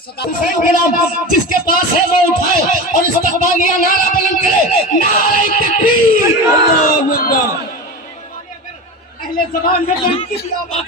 حسین کے نام جس کے پاس ہے وہ اٹھائے اور استقبالیہ نعرہ بلند کرے، نعرہ تکبیر! اللہ اکبر! اہل زبان میں تو ان کی بھی آواز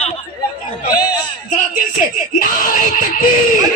ذرا دل سے نعرہ تکبیر!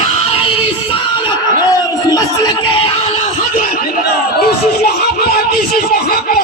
نعرہ رسالت! مسلک اعلی حضرت! کسی محبت!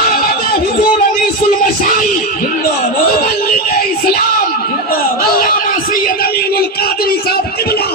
آمد حضور انیس المشائی مبلغ اسلام علامہ سید امین القادری صاحب قبلہ!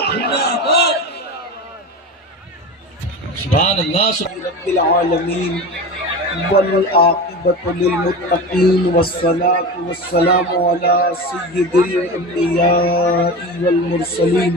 سبحان اللہ رب العالمین والعاقبۃ للمتقین والصلاة والسلام علی سید الانبیاء والمرسلین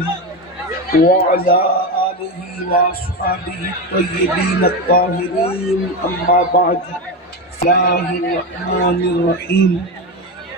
وعلی آلہ واصحابہ الطیبین الطاہرین، اما بعد، بسم اللہ الرحمن الرحیم۔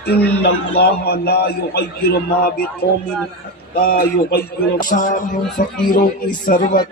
ان اللہ لا یغیر ما بقوم حتی یغیر سام فقیروں کی ثروت،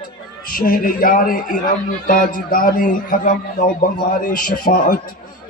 شہر یار ارم تاجدار حرم نوبہار شفاعت،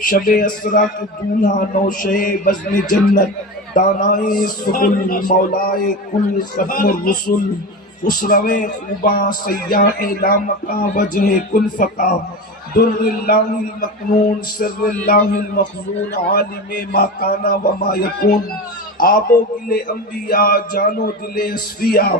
شب اسرا کے دولہا نوشے بزم جنت، دانائے سبل مولائے کل ختم الرسل، خسرو خوباں سیاح لامکا وجہ کن فقا، در اللہ المکنون سر اللہ المخزون، عالم ما کانا وما یکون، آب و گل انبیاء جان و دل اصفیاء،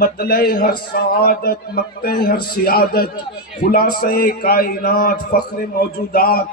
مطلع ہر سعادت مقطع ہر سیادت، خلاصہ کائنات فخر موجودات،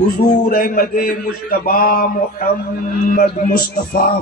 حضور احمد مجتبیٰ محمد مصطفیٰ،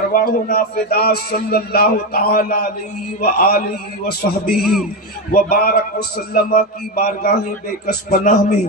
ارواحنا فدا صلی اللہ تعالی علیہ وآلہ وصحبہ وبارک وسلم کی بارگاہ بے کس پناہ میں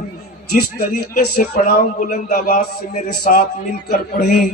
جس طریقے سے پڑھاؤں بلند آواز سے میرے ساتھ مل کر پڑھیں۔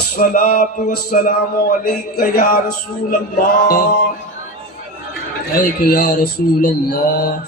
الصلاۃ والسلام علیک یا رسول اللہ، علیک یا رسول اللہ،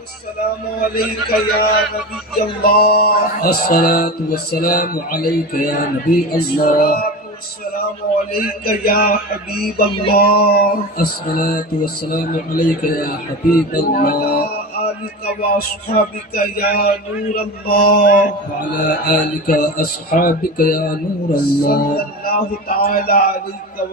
السلام علیک یا نبی اللہ، الصلاة والسلام علیک یا نبی اللہ، السلام علیک یا حبیب اللہ، الصلاة والسلام علیک یا حبیب اللہ، آلک و اصحابک یا نور اللہ، وعلى آلک اصحابک یا نور اللہ، صلی اللہ تعالی علیہ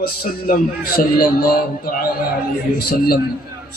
وسلم۔ صلی اللہ تعالی علیہ وسلم۔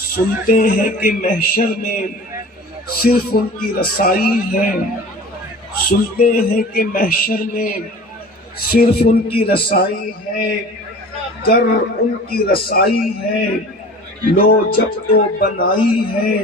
سنتے ہیں کہ محشر میں صرف ان کی رسائی ہے، سنتے ہیں کہ محشر میں صرف ان کی رسائی ہے، گر ان کی رسائی ہے لو جب تو بنائی ہے،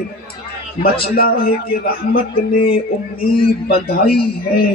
مچلا ہے کہ رحمت نے امید بندھائی ہے،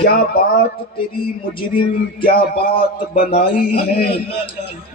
کیا بات تیری مجرم کیا بات بنائی ہے،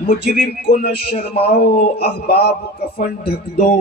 مجرم کو نہ شرماؤ احباب کفن ڈھک دو،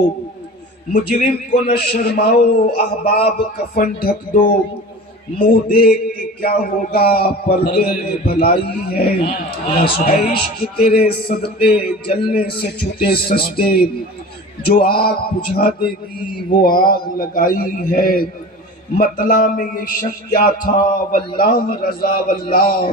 مجرم کو نہ شرماؤ احباب کفن ڈھک دو، منہ دیکھ کے کیا ہوگا پردے میں بھلائی ہے، اے عشق تیرے صدقے جلنے سے چھوٹے سجدے، جو آگ بجھا دے گی وہ آگ لگائی ہے، مطلع میں یہ شک کیا تھا واللہ رضا واللہ،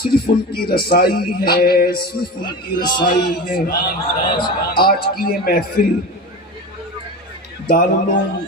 صرف ان کی رسائی ہے، صرف ان کی رسائی ہے۔ آج کی یہ محفل دارالعلوم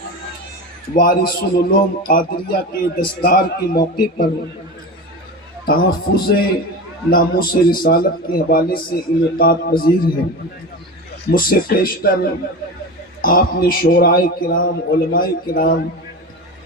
وارث العلوم قادریہ کے دستار کے موقع پر تحفظ ناموس رسالت کے حوالے سے انعقاد پذیر ہے۔ مجھ سے پیشتر آپ نے شعراء کرام، علماء کرام،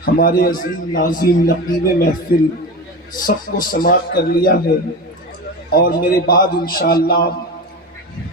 ہمارے عظیم ناظرین نقیب محفل سب کو سماعت کر لیا ہے، اور میرے بعد انشاءاللہ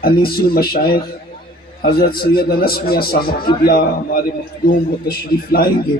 انیس المشائخ حضرت سید انس میاں صاحب قبلہ ہمارے مخدوم وہ تشریف لائیں گے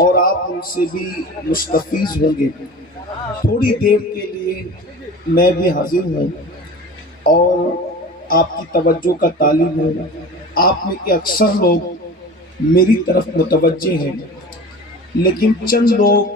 اور آپ ان سے بھی مستفیض ہوں گے۔ تھوڑی دیر کے لیے میں بھی حاضر ہوں اور آپ کی توجہ کا طالب ہوں۔ آپ میں کہ اکثر لوگ میری طرف متوجہ ہیں، لیکن چند لوگ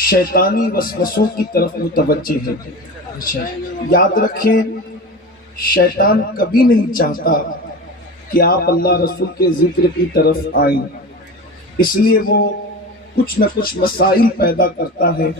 شیطانی وسوسوں کی طرف متوجہ ہیں۔ یاد رکھیں، شیطان کبھی نہیں چاہتا کہ آپ اللہ رسول کے ذکر کی طرف آئیں، اس لیے وہ کچھ نہ کچھ مسائل پیدا کرتا ہے،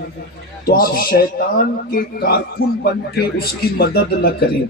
تو آپ شیطان کے کارکن بن کے اس کی مدد نہ کریں،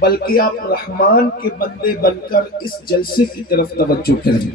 بلکہ آپ رحمان کے بندے بن کر اس جلسے کی طرف توجہ کریں۔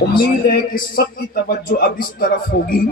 امید ہے کہ سب کی توجہ اب اس طرف ہوگی۔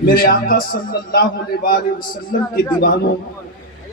میرے آقا صلی اللہ علیہ وسلم کے دیوانوں،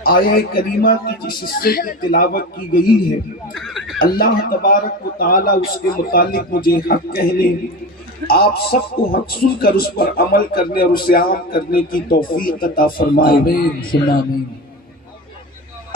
آیہ کریمہ کی جس حصے کی تلاوت کی گئی ہے، اللہ تبارک و تعالی اس کے متعلق مجھے حق کہنے، آپ سب کو حق سن کر اس پر عمل کرنے اور اسے عام کرنے کی توفیق عطا فرمائے۔ آمین ثم آمین۔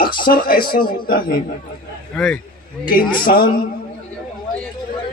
اکثر ایسا ہوتا ہے کہ انسان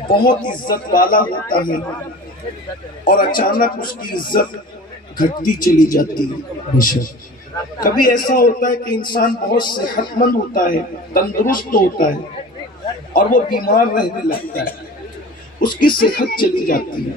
بہت عزت والا ہوتا ہے اور اچانک اس کی عزت گھٹتی چلی جاتی ہے۔ بے شک۔ کبھی ایسا ہوتا ہے کہ انسان بہت صحت مند ہوتا ہے، تندرست ہوتا ہے اور وہ بیمار رہنے لگتا ہے، اس کی صحت چلی جاتی ہے۔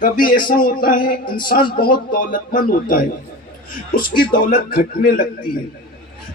کبھی ایسا ہوتا ہے انسان بہت دولت مند ہوتا ہے، اس کی دولت گھٹنے لگتی ہے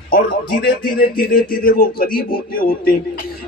اور دھیرے دھیرے وہ غریب ہوتے ہوتے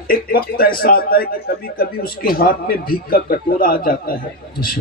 ایک وقت ایسا آتا ہے کہ کبھی کبھی اس کے ہاتھ میں بھیک کا کٹورا آ جاتا ہے،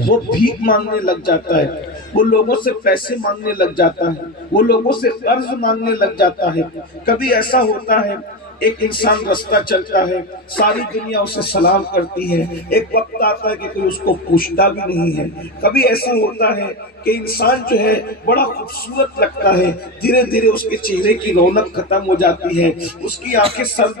وہ بھیک مانگنے لگ جاتا ہے، وہ لوگوں سے پیسے مانگنے لگ جاتا ہے، وہ لوگوں سے قرض مانگنے لگ جاتا ہے۔ کبھی ایسا ہوتا ہے ایک انسان رستہ چلتا ہے، ساری دنیا اسے سلام کرتی ہے، ایک وقت آتا ہے کہ کوئی اس کو پوچھتا بھی نہیں ہے۔ کبھی ایسا ہوتا ہے کہ انسان جو ہے بڑا خوبصورت لگتا ہے، دھیرے دھیرے اس کے چہرے کی رونق ختم ہو جاتی ہے، اس کی آنکھیں سرد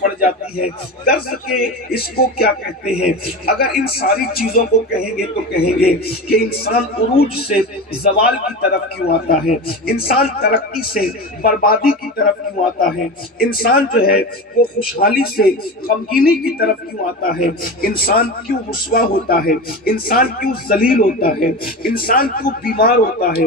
پڑ جاتی ہے۔ قرض کے اس کو کیا کہتے ہیں؟ اگر ان ساری چیزوں کو کہیں گے تو کہیں گے کہ انسان عروج سے زوال کی طرف کیوں آتا ہے، انسان ترقی سے بربادی کی طرف کیوں آتا ہے، انسان جو ہے وہ خوشحالی سے غمگینی کی طرف کیوں آتا ہے، انسان کیوں رسوا ہوتا ہے، انسان کیوں ذلیل ہوتا ہے، انسان کیوں بیمار ہوتا ہے،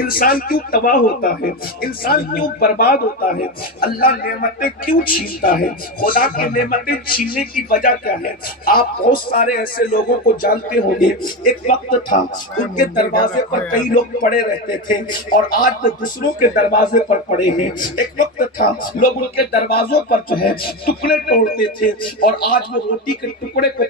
انسان کیوں تباہ ہوتا ہے، انسان کیوں برباد ہوتا ہے، اللہ نعمتیں کیوں چھینتا ہے، خدا کی نعمتیں چھیننے کی وجہ کیا ہے؟ آپ بہت سارے ایسے لوگوں کو جانتے ہوں گے، ایک وقت تھا ان کے دروازے پر کئی لوگ پڑے رہتے تھے اور آج وہ دوسروں کے دروازے پر پڑے ہیں۔ ایک وقت تھا لوگ ان کے دروازوں پر جو ہے ٹکڑے توڑتے تھے اور آج وہ روٹی کے ٹکڑے کو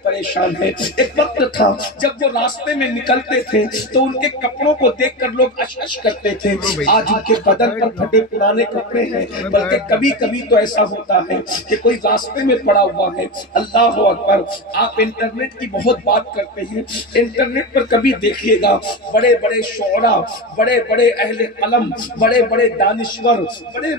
پریشان ہے۔ ایک وقت تھا جب وہ راستے میں نکلتے تھے تو ان کے کپڑوں کو دیکھ کر لوگ اشش کرتے تھے، آج ان کے بدن پر پھٹے پرانے کپڑے ہیں۔ بلکہ کبھی کبھی تو ایسا ہوتا ہے کہ کوئی راستے میں پڑا ہوا ہے۔ اللہ اکبر، آپ انٹرنیٹ کی بہت بات کرتے ہیں، انٹرنیٹ پر کبھی دیکھیے گا بڑے بڑے شعراء، بڑے بڑے اہل قلم، بڑے بڑے دانشور، بڑے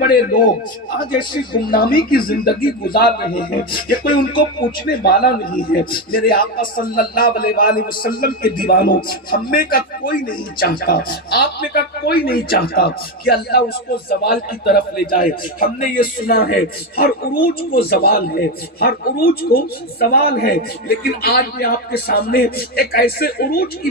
بڑے لوگ آج ایسی گمنامی کی زندگی گزار رہے ہیں کہ کوئی ان کو پوچھنے والا نہیں ہے۔ میرے آقا صلی اللہ علیہ وآلہ وسلم کے دیوانوں، ہم میں کا کوئی نہیں چاہتا، آپ میں کا کوئی نہیں چاہتا کہ اللہ اس کو زوال کی طرف لے جائے۔ ہم نے یہ سنا ہے ہر عروج کو زوال ہے، ہر عروج کو زوال ہے، لیکن آج میں آپ کے سامنے ایک ایسے عروج کی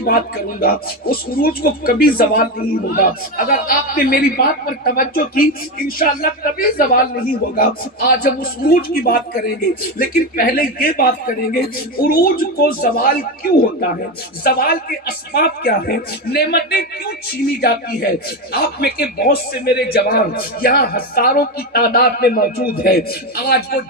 بات کروں گا، اس عروج کو کبھی زوال نہیں ہوگا۔ اگر آپ نے میری بات پر توجہ کی، انشاءاللہ کبھی زوال نہیں ہوگا۔ آج ہم اس عروج کی بات کریں گے، لیکن پہلے یہ بات کریں گے عروج کو زوال کیوں ہوتا ہے، زوال کے اسباب کیا ہیں، نعمتیں کیوں چھینی جاتی ہے۔ آپ میں کے بہت سے میرے جوان یہاں ہزاروں کی تعداد میں موجود ہے، آج وہ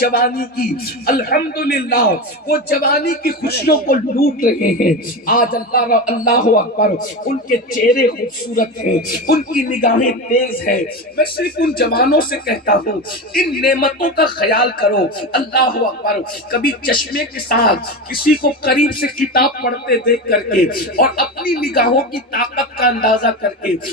جوانی کی الحمدللہ وہ جوانی کی خوشیوں کو لوٹ رہے ہیں۔ آج اللہ اکبر، ان کے چہرے خوبصورت ہیں، ان کی نگاہیں تیز ہیں۔ میں صرف ان جوانوں سے کہتا ہوں ان نعمتوں کا خیال کرو۔ اللہ اکبر، کبھی چشمے کے ساتھ کسی کو قریب سے کتاب پڑھتے دیکھ کر کے اور اپنی نگاہوں کی طاقت کا اندازہ کر کے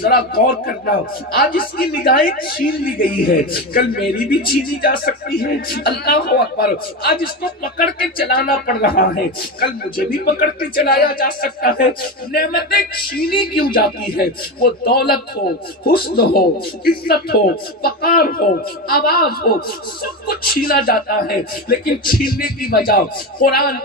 ذرا غور کرنا، آج اس کی نگاہیں چھین لی گئی ہے، کل میری بھی چھینی جا سکتی ہے۔ اللہ اکبر، آج اس کو پکڑ کے چلانا پڑ رہا ہے، کل مجھے بھی پکڑ کے چلایا جا سکتا ہے۔ نعمتیں چھینی کیوں جاتی ہے؟ وہ دولت ہو، حسن ہو، عزت ہو، وقار ہو، آواز ہو، سب کچھ چھینا جاتا ہے، لیکن چھیننے کی وجہ قرآن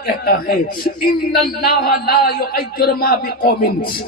کہتا ہے ان اللہ لا یغیر ما بقوم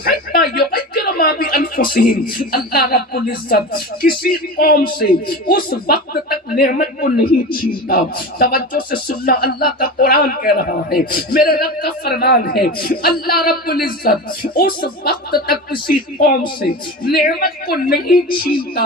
حتی یغیر ما بانفسہم۔ اللہ رب العزت کسی قوم سے اس وقت تک نعمت کو نہیں چھینتا۔ توجہ سے سننا، اللہ کا قرآن کہہ رہا ہے، میرے رب کا فرمان ہے، اللہ رب العزت اس وقت تک کسی قوم سے نعمت کو نہیں چھینتا۔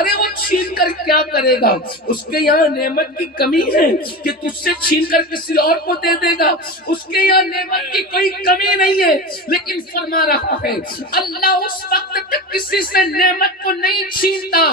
ارے وہ چھین کر کیا کرے گا؟ اس کے یہاں نعمت کی کمی ہے کہ تجھ سے چھین کر کسی اور کو دے دے گا؟ اس کے یہاں نعمت کی کوئی کمی نہیں ہے، لیکن فرما رہا ہے اللہ اس وقت تک کسی سے نعمت کو نہیں چھینتا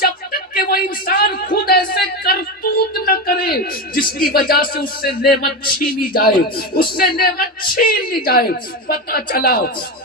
جب تک کہ وہ انسان خود ایسے کرتوت نہ کرے جس کی وجہ سے اس سے نعمت چھینی جائے، اس سے نعمت چھین لی جائے۔ پتہ چلا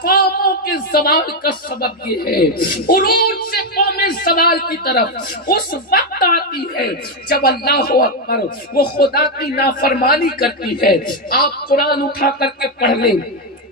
قوموں کے زوال کا سبب یہ ہے، عروج سے قومیں زوال کی طرف اس وقت آتی ہے جب اللہ اکبر وہ خدا کی نافرمانی کرتی ہے۔ آپ قرآن اٹھا کر کے پڑھ لیں،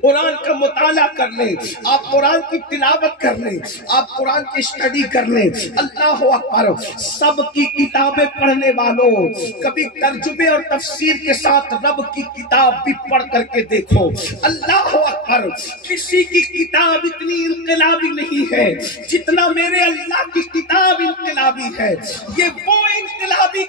قرآن کا مطالعہ کر لیں، آپ قرآن کی تلاوت کر لیں، آپ قرآن کی اسٹڈی کر لیں۔ اللہ اکبر، سب کی کتابیں پڑھنے والوں کبھی ترجمے اور تفسیر کے ساتھ رب کی کتاب بھی پڑھ کر کے دیکھو۔ اللہ اکبر، کسی کی کتاب اتنی انقلابی نہیں ہے جتنا میرے اللہ کی کتاب انقلابی ہے۔ یہ وہ انقلابی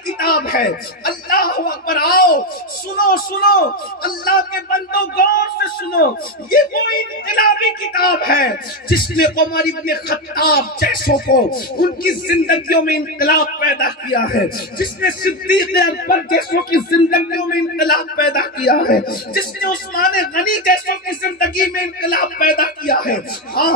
کتاب ہے۔ اللہ اکبر، آؤ سنو سنو اللہ کے بندوں، غور سے سنو، یہ وہ انقلابی کتاب ہے جس نے عمر ابن خطاب جیسوں کو ان کی زندگیوں میں انقلاب پیدا کیا ہے، جس نے صدیق اکبر جیسوں کی زندگیوں میں انقلاب پیدا کیا ہے، جس نے عثمان غنی جیسوں کی زندگی میں انقلاب پیدا کیا ہے، ہاں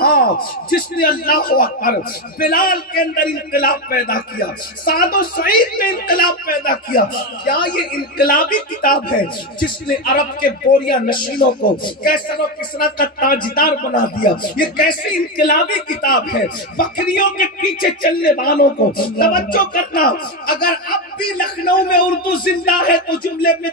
ہاں، جس نے اللہ اکبر بلال کے اندر انقلاب پیدا کیا، سعد و سعید میں انقلاب پیدا کیا۔ کیا یہ انقلابی کتاب ہے جس نے عرب کے بوریا نشینوں کو کیسر و کسرا کا تاجدار بنا دیا؟ یہ کیسی انقلابی کتاب ہے؟ بکریوں کے پیچھے چلنے والوں کو توجہ کرنا، اگر اب بھی لکھنؤ میں اردو زندہ ہے تو جملے میں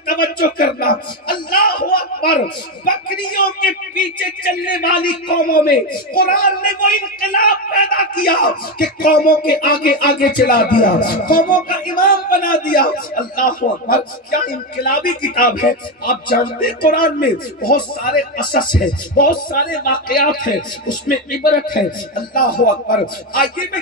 توجہ کرنا۔ اللہ اکبر، بکریوں کے پیچھے چلنے والی قوموں میں قرآن نے وہ انقلاب پیدا کیا کہ قوموں کے آگے آگے چلا دیا، قوموں کا امام بنا دیا۔ اللہ اکبر، کیا انقلابی کتاب ہے۔ آپ جانتے قرآن میں بہت سارے قصص ہے، بہت سارے واقعات ہیں، اس میں عبرت ہے۔ اللہ اکبر، آئیے میں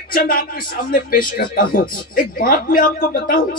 چند آپ کے سامنے پیش کرتا ہوں۔ ایک بات میں آپ کو بتاؤں،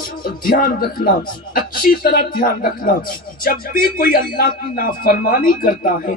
دھیان رکھنا، اچھی طرح دھیان رکھنا، جب بھی کوئی اللہ کی نافرمانی کرتا ہے،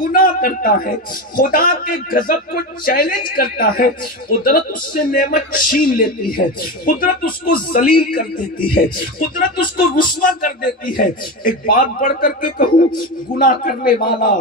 گناہ کرتا ہے، خدا کے غضب کو چیلنج کرتا ہے، قدرت اس سے نعمت چھین لیتی ہے، قدرت اس کو ذلیل کر دیتی ہے، قدرت اس کو رسوا کر دیتی ہے۔ ایک بات بڑھ کر کے کہوں، گناہ کرنے والا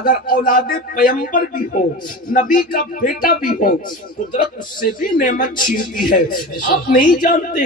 اگر اولاد پیغمبر بھی ہو، نبی کا بیٹا بھی ہو، قدرت اس سے بھی نعمت چھینتی ہے۔ آپ نہیں جانتے،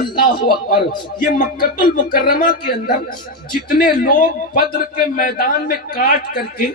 اللہ اکبر، یہ مکہ المکرمہ کے اندر جتنے لوگ بدر کے میدان میں کاٹ کر کے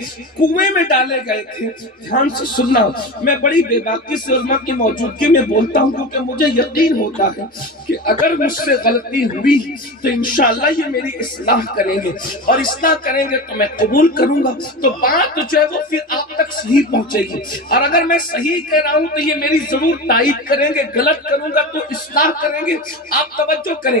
کنویں میں ڈالے گئے تھے، دھیان سے سننا، میں بڑی بے باکی سے علماء کی موجودگی میں بولتا ہوں کیونکہ مجھے یقین ہوتا ہے کہ اگر مجھ سے غلطی ہوئی تو انشاءاللہ یہ میری اصلاح کریں گے، اور اصلاح کریں گے تو میں قبول کروں گا، تو بات جو ہے وہ پھر آپ تک صحیح پہنچے گی، اور اگر میں صحیح کہہ رہا ہوں تو یہ میری ضرور تائید کریں گے، غلط کروں گا تو اصلاح کریں گے۔ آپ توجہ کریں،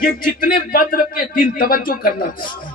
یہ جتنے بدر کے دن، توجہ کرنا،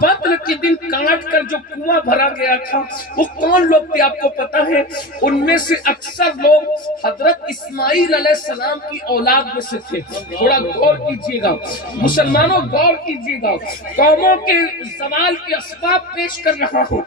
بدر کے دن کاٹ کر جو کنواں بھرا گیا تھا وہ کون لوگ تھے آپ کو پتا ہے؟ ان میں سے اکثر لوگ حضرت اسماعیل علیہ السلام کی اولاد میں سے تھے۔ تھوڑا غور کیجیے گا مسلمانوں، غور کیجیے گا، قوموں کے زوال کے اسباب پیش کر رہا ہوں۔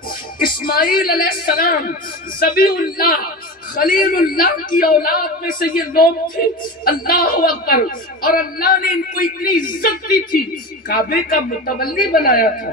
اسماعیل علیہ السلام ذبیح اللہ خلیل اللہ کی اولاد میں سے یہ لوگ تھے۔ اللہ اکبر، اور اللہ نے ان کو اتنی عزت دی تھی، کعبے کا متولی بنایا تھا۔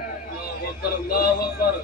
اللہ اکبر،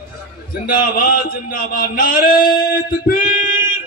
زندہ باد زندہ باد، نعرہ تکبیر،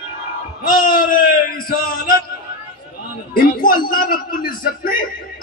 نعرہ رسالت۔ ان کو اللہ رب العزت نے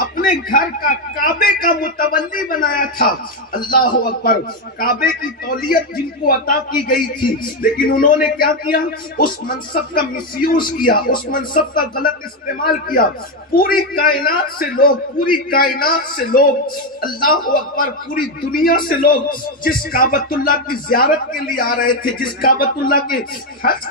اپنے گھر کا کعبے کا متولی بنایا تھا۔ اللہ اکبر، کعبے کی تولیت جن کو عطا کی گئی تھی، لیکن انہوں نے کیا کیا؟ اس منصب کا مس یوز کیا، اس منصب کا غلط استعمال کیا۔ پوری کائنات سے لوگ، پوری کائنات سے لوگ، اللہ اکبر، پوری دنیا سے لوگ جس کعبۃ اللہ کی زیارت کے لیے آ رہے تھے، جس کعبۃ اللہ کے حج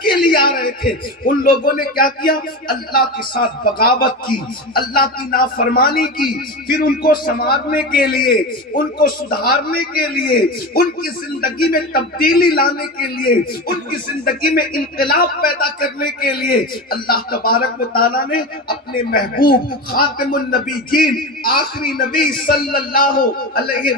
کے لیے آ رہے تھے، ان لوگوں نے کیا کیا؟ اللہ کے ساتھ بغاوت کی، اللہ کی نافرمانی کی۔ پھر ان کو سنوارنے کے لیے، ان کو سدھارنے کے لیے، ان کی زندگی میں تبدیلی لانے کے لیے، ان کی زندگی میں انقلاب پیدا کرنے کے لیے اللہ تبارک و تعالیٰ نے اپنے محبوب خاتم النبیین، آخری نبی صلی اللہ علیہ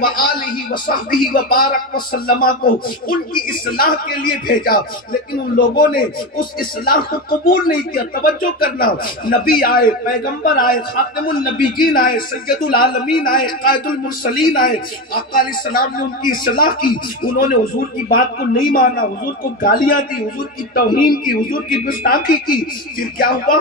وآلہ وصحبہ وبارک وسلم کو ان کی اصلاح کے لیے بھیجا، لیکن ان لوگوں نے اس اصلاح کو قبول نہیں کیا۔ توجہ کرنا، نبی آئے، پیغمبر آئے، خاتم النبیین آئے، آئے، سید العالمین آئے، قائد المرسلین آئے، آقا علیہ السلام نے ان کی اصلاح کی، انہوں نے حضور کی بات کو نہیں مانا، حضور کو گالیاں دی، حضور کی توہین کی، حضور کی گستاخی کی۔ پھر کیا ہوا؟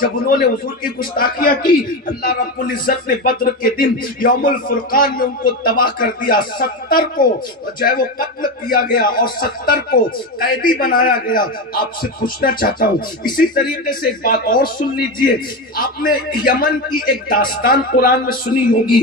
جب انہوں نے حضور کی گستاخیاں کی، اللہ رب العزت نے بدر کے دن یوم الفرقان میں ان کو تباہ کر دیا، 70 کو جو ہے وہ قتل کیا گیا اور 70 کو قیدی بنایا گیا۔ آپ سے پوچھنا چاہتا ہوں، اسی طریقے سے ایک بات اور سن لیجئے، آپ نے یمن کی ایک داستان قرآن میں سنی ہوگی،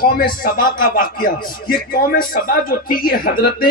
قوم سبا کا واقعہ۔ یہ قوم سبا جو تھی یہ حضرت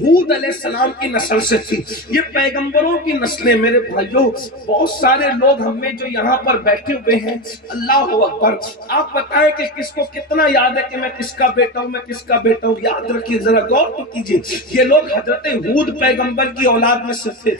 ہود علیہ السلام کی نسل سے تھی، یہ پیغمبروں کی نسلیں۔ میرے بھائیوں، بہت سارے لوگ ہم میں جو یہاں پر بیٹھے ہوئے ہیں، اللہ اکبر، آپ بتائیں کہ کس کو کتنا یاد ہے کہ میں کس کا بیٹا ہوں، میں کس کا بیٹا ہوں؟ یاد رکھیے، ذرا غور تو کیجئے، یہ لوگ حضرت ہود پیغمبر کی اولاد میں سے تھے،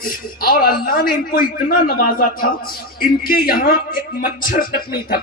اور اللہ نے ان کو اتنا نوازا تھا، ان کے یہاں ایک مچھر تک نہیں تھا۔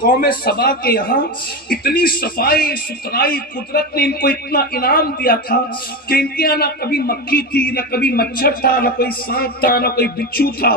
قوم سبا کے یہاں اتنی صفائی ستھرائی، قدرت نے ان کو اتنا انعام دیا تھا کہ ان کے یہاں نہ کبھی مکھی تھی، نہ کبھی مچھر تھا، نہ کوئی سانپ تھا، نہ کوئی بچھو تھا۔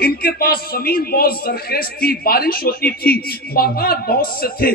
ان کے پاس زمین بہت زرخیز تھی، بارش ہوتی تھی، باغات بہت سے تھے۔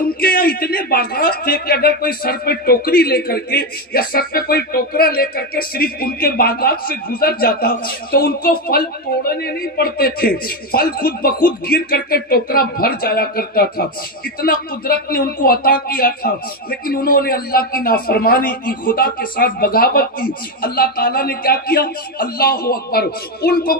ان کے یہاں اتنے باغات تھے کہ اگر کوئی سر پہ ٹوکری لے کر کے یا سر پہ کوئی ٹوکرا لے کر کے صرف ان کے باغات سے گزر جاتا تو ان کو پھل توڑنے نہیں پڑتے تھے، پھل خود بخود گر کر کے ٹوکرا بھر جایا کرتا تھا۔ اتنا قدرت نے ان کو عطا کیا تھا، لیکن انہوں نے اللہ کی نافرمانی کی، خدا کے ساتھ بغاوت کی۔ اللہ تعالیٰ نے کیا کیا؟ اللہ اکبر، ان کو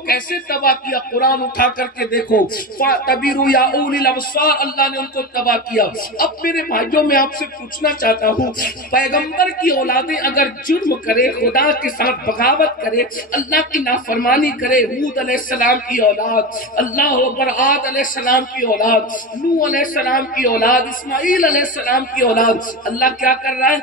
کیسے تباہ کیا؟ قرآن اٹھا کر کے دیکھو، فَاعْتَبِرُوا يَا أُولِي الْأَبْصَارِ، اللہ نے ان کو تباہ کیا۔ اب میرے بھائیوں، میں آپ سے پوچھنا چاہتا ہوں، پیغمبر کی اولادیں اگر جرم کرے، خدا کے ساتھ بغاوت کرے، اللہ کی نافرمانی کرے، ہود علیہ السلام کی اولاد، اللہ اکبر، عاد علیہ السلام کی اولاد، نوح علیہ السلام کی اولاد، اسماعیل علیہ السلام کی اولاد، اللہ کیا کر رہا ہے؟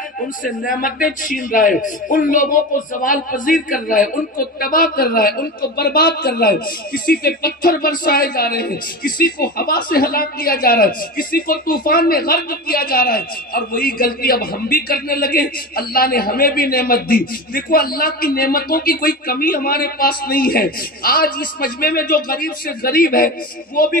ان سے نعمتیں چھین رہا ہے، ان لوگوں کو زوال پذیر کر رہا ہے، ان کو تباہ کر رہا ہے، ان کو برباد کر رہا ہے۔ کسی پہ پتھر برسائے جا رہے ہیں، کسی کو ہوا سے ہلاک کیا جا رہا ہے، کسی کو طوفان میں غرق کیا جا رہا ہے، اور وہی غلطی اب ہم بھی کرنے لگے۔ اللہ نے ہمیں بھی نعمت دی، دیکھو اللہ کی نعمتوں کی کوئی کمی ہمارے پاس نہیں ہے۔ آج اس مجمع میں جو غریب سے غریب ہے وہ بھی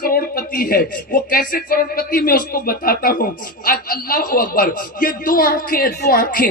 کروڑ پتی ہے۔ وہ کیسے کروڑ پتی، میں اس کو بتاتا ہوں۔ آج اللہ اکبر، یہ دو آنکھیں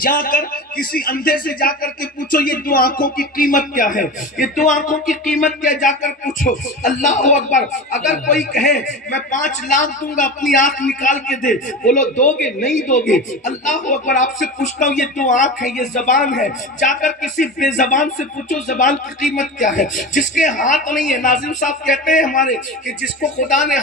جا کر کسی اندھے سے جا کر کے پوچھو یہ دو آنکھوں کی قیمت کیا ہے، یہ دو آنکھوں کی قیمت کیا، جا کر پوچھو۔ اللہ اکبر، اگر کوئی کہے میں 5 لاکھ دوں گا اپنی آنکھ نکال کے دے، بولو دو گے؟ نہیں دو گے۔ اللہ اکبر، آپ سے پوچھتا ہوں، یہ دو آنکھ ہے، یہ زبان ہے، جا کر کسی بے زبان سے پوچھو زبان کی قیمت کیا ہے۔ جس کے ہاتھ نہیں ہے، ناظم صاحب کہتے ہیں ہمارے کہ جس کو خدا نے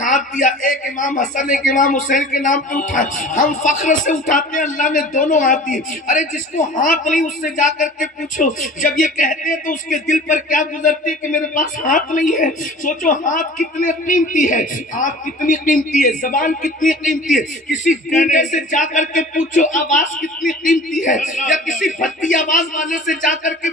ہاتھ دیا، ایک امام حسن ایک امام حسین کے نام پہ اٹھائے، ہم فخر سے اٹھاتے ہیں، اللہ نے دونوں ہاتھ دیے۔ ارے جس کو ہاتھ نہیں، اس سے جا کر کے پوچھو۔ جب یہ کہتے ہیں تو اس کے دل پر کیا گزرتی ہے کہ میرے پاس ہاتھ نہیں ہے۔ سوچو ہاتھ کتنے قیمتی ہے، آنکھ کتنی قیمتی ہے، زبان کتنی قیمتی ہے۔ کسی گونگے سے جا کر کے پوچھو آواز کتنی قیمتی ہے، یا کسی بھدی آواز والے سے جا کر کے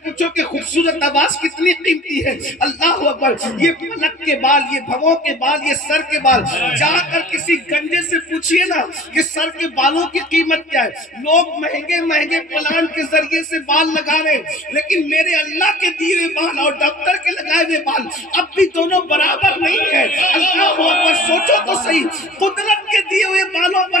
پوچھو کہ خوبصورت آواز کتنی قیمتی ہے۔ اللہ اکبر، یہ پلک کے بال، یہ بھووں کے بال، یہ سر کے بال، جا کر کسی گنجے سے پوچھئے نا کہ سر کے بالوں کی قیمت کیا ہے۔ لوگ مہنگے مہنگے پلان کے ذریعے سے بال لگا رہے ہیں، لیکن میرے اللہ کے دیے ہوئے بال اور ڈاکٹر کے لگائے ہوئے بال اب بھی دونوں برابر نہیں ہے۔ اللہ اکبر، سوچو تو صحیح، قدرت کے دیے ہوئے بالوں پر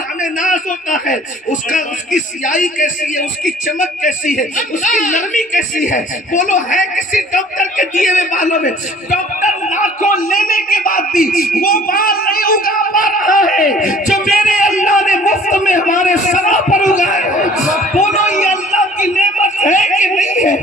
ہمیں ناز ہوتا ہے، اس کی سیاہی کیسی ہے، اس کی چمک کیسی ہے، اس کی نرمی کیسی ہے۔ بولو ہے کسی ڈاکٹر کے دیے ہوئے بالوں میں؟ ڈاکٹر لاکھوں لینے کے بعد بھی وہ بال نہیں اگا پا رہا ہے جو میرے اللہ نے مفت میں ہمارے سرا پر اگائے ہیں۔ بولو یہ اللہ کی نعمت ہے کہ نہیں ہے؟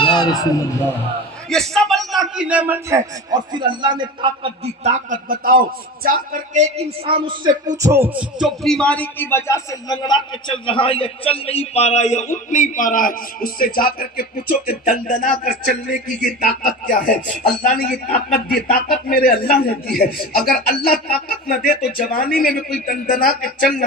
یا رسول اللہ، یہ سب اللہ کی نعمت ہے۔ اور پھر اللہ نے طاقت دی، طاقت بتاؤ، جا کر ایک انسان اس سے پوچھو جو بیماری کی وجہ سے لنگڑا کے چل رہا ہے، یا چل نہیں پا رہا ہے، یا اٹھ نہیں پا رہا ہے، اس سے جا کر کے پوچھو کہ دندنا کر چلنے کی یہ طاقت کیا ہے۔ اللہ نے یہ طاقت دی، طاقت میرے اللہ نے دی ہے۔ اگر اللہ طاقت نہ دے تو جوانی میں بھی کوئی دندنا کے چل نہ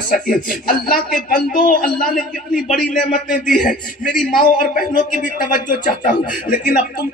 سکے۔ اللہ کے بندوں، اللہ نے کتنی بڑی نعمتیں دی ہیں۔ میری ماں اور بہنوں کی بھی توجہ چاہتا ہوں، لیکن اب تم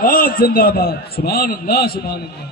آباد زندہ آباد سبحان اللہ سبحان اللہ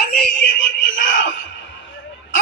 علی مرتضیٰ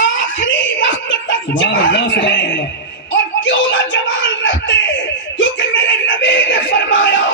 آخری وقت تک سبحان اللہ جوان سبحان رہے، اللہ اور کیوں نہ جوان رہتے، کیونکہ میرے نبی نے فرمایا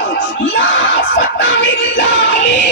لا فتح الا علی،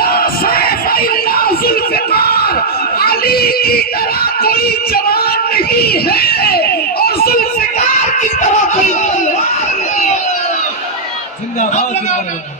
لا سیف الا ذوالفقار، علی کی طرح کوئی جوان نہیں ہے اور ذوالفقار کی طرح کوئی تلوار نہیں ہے۔ زندہ آباد زندہ آباد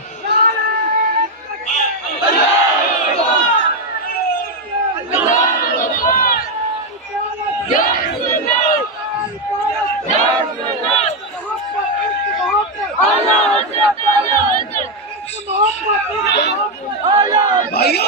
بھائیو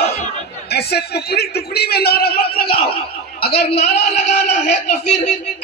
ایسے ٹکڑی ٹکڑی میں نعرہ مت لگاؤ، اگر نعرہ لگانا ہے تو پھر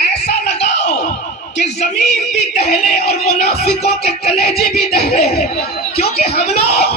ایسا لگاؤ کہ زمین بھی دہلے اور منافقوں کے کلیجے بھی دہلے، کیونکہ ہم لوگ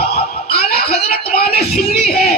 اعلیٰ حضرت والے سنی ہیں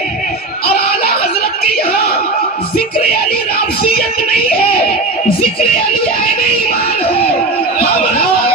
اور اعلیٰ حضرت کے یہاں ذکر علی رابطیت نہیں ہے، ذکر علی عین ایمان ہے۔ ہم لوگ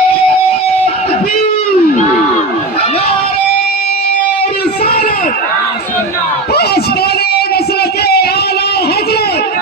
پاسبان مسلک اعلیٰ حضرت،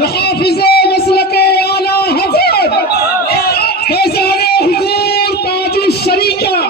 محافظ مسلک اعلیٰ حضرت، فیضان حضور تاج الشریعہ،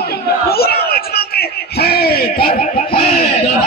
پورا مجمع کے حیدر حیدر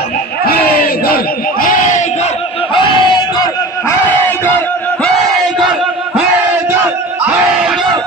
حیدر حیدر حیدر حیدر حیدر حیدر حیدر۔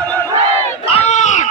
آج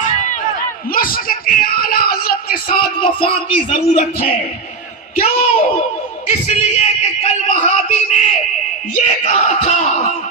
مسلک اعلیٰ حضرت کے ساتھ وفا کی ضرورت ہے، کیوں؟ اس لیے کہ کل وہابی نے یہ کہا تھا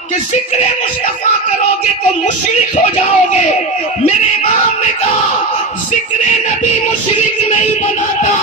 کہ ذکر مصطفیٰ کرو گے تو مشرک ہو جاؤ گے، میرے امام نے کہا ذکر نبی مشرک نہیں بناتا،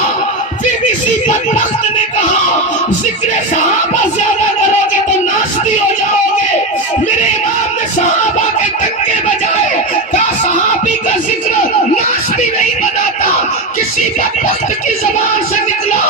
پھر اسی بدبخت نے کہا ذکر صحابہ زیادہ کرو گے تو ناستی ہو جاؤ گے، میرے امام نے صحابہ کے ڈنکے بجائے کہا صحابی کا ذکر ناستی نہیں بناتا، کسی بدبخت کی زبان سے نکلا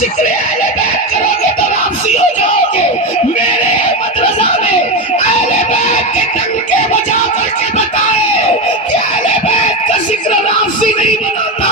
ذکر اہل بیت کرو گے تو رابطی ہو جاؤ گے، میرے احمد رضا نے اہل بیت کے ڈنکے بجا کر کے بتائے کہ اہل بیت کا ذکر رابطی نہیں بناتا،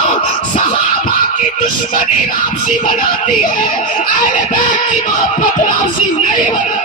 صحابہ کی دشمنی رابطی بناتی ہے، اہل بیت کی محبت رابطی نہیں بناتی۔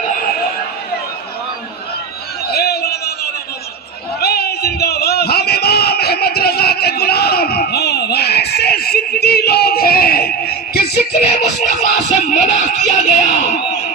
ہم امام احمد رضا کے غلام ایسے ضدی لوگ ہیں کہ ذکر مصطفیٰ سے منع کیا گیا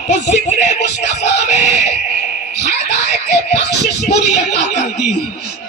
تو ذکر مصطفیٰ میں ہدایت کی بخشش پوری عطا کر دی،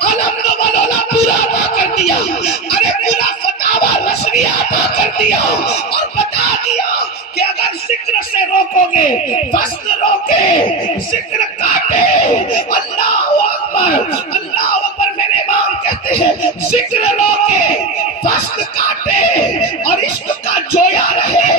الحمد للہ پورا عطا کر دیا، ارے پورا فتاوی رسمی عطا کر دیا اور بتا دیا کہ اگر ذکر سے روکو گے فصل روکے، ذکر کاٹے، اللہ اکبر اللہ اکبر، میرے امام کہتے ہیں ذکر روکے فصل کاٹے اور عشق کا جویا رہے،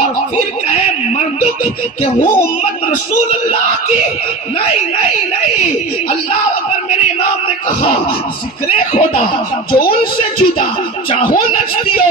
اور پھر کہے مردوں کہ وہ امت رسول اللہ کی نہیں نہیں نہیں، اللہ اکبر، میرے امام نے کہا ذکر خدا جو ان سے جدا چاہو نچتیو،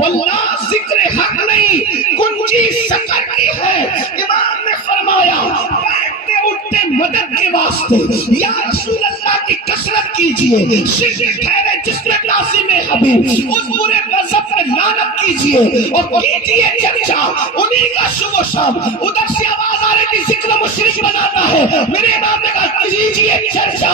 واللہ ذکر حق نہیں کنجی سکر کی ہے۔ امام نے فرمایا بیٹھتے اٹھتے مدد کے واسطے یا رسول اللہ کی کثرت کیجئے، شرک ٹھہرے جس نے لازم حبیب، اس برے مذہب پر لعنت کیجئے اور کیجئے چرچا انہی کا شب و شام۔ ادھر سے آواز آ رہی تھی ذکر مشرک بناتا ہے، میرے امام نے کہا کیجئے چرچا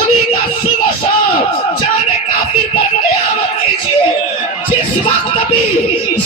انہی کا شب و شام، جانے کافر پر قیامت کیجئے۔ جس وقت بھی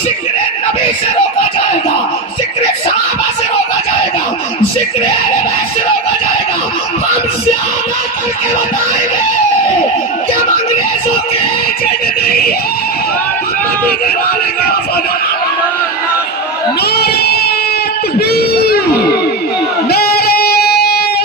ذکر نبی سے روکا جائے گا، ذکر صحابہ سے روکا جائے گا، ذکر اہل بیت سے روکا جائے گا، ہم زیادہ کر کے بتائیں گے کہ ہم انگریزوں کے ایجنٹ نہیں ہیں، نبی کے والے کا وفادار۔ نعرہ تکبیر، نعرہ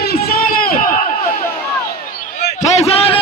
رسالت، فیضان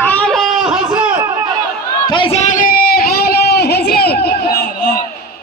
اعلیٰ حضرت، فیضان اعلیٰ حضرت،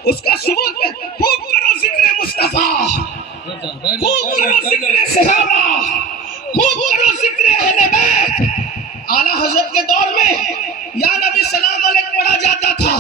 اس کا ثبوت ہے۔ خوب کرو ذکر مصطفیٰ، خوب کرو ذکر صحابہ، خوب کرو ذکر اہل بیت۔ اعلیٰ حضرت کے دور میں یا نبی سلام علیہ پڑھا جاتا تھا،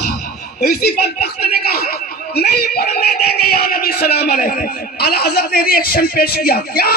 اسی بدبخت نے کہا نہیں پڑھنے دیں گے یا نبی سلام علیہ۔ اعلیٰ حضرت نے ری ایکشن پیش کیا، کیا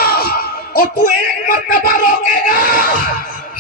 اور تو ایک مرتبہ روکے گا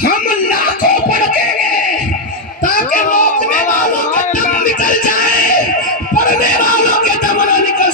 ہم لاکھوں پڑھیں گے تاکہ روکنے والوں کا دم نکل جائے،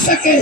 سکے.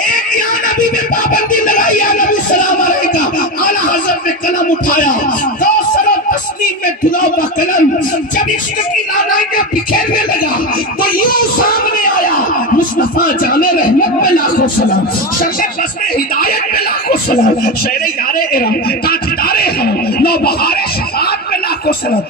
ایک یا نبی میں پابندی لگائی یا نبی سلام علیہ کا. اعلیٰ حضرت نے قلم اٹھایا, کوثر و تسلیم میں دھلا ہوا قلم جب عشق کی رعنائیاں بکھیرنے لگا تو یوں سامنے آیا, مصطفیٰ جامع رحمت پہ لاکھوں سلام, شرف بس میں ہدایت پہ لاکھوں سلام, شہر یار ارم تاجدار ہم نوبہار شفاعت پہ لاکھوں سلام.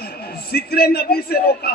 ذکر نبی سے روکا.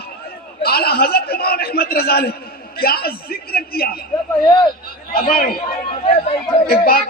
اعلیٰ حضرت امام احمد رضا نے کیا ذکر کیا. اگر ایک بات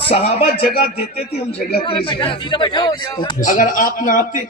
صحابہ جگہ دیتے تھے, ہم جگہ کے لیے. اگر آپ نہ آتے,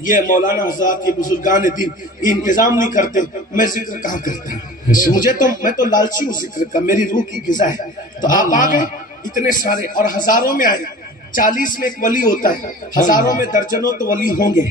یہ مولانا حضرات, یہ بزرگان دین انتظام نہیں کرتے, میں ذکر کہاں کرتا. میں تو لالچی ہوں ذکر کا, میری روح کی غذا ہے. تو آپ آ گئے اتنے سارے, اور ہزاروں میں آئے. 40 میں ایک ولی ہوتا ہے, ہزاروں میں درجنوں تو ولی ہوں گے.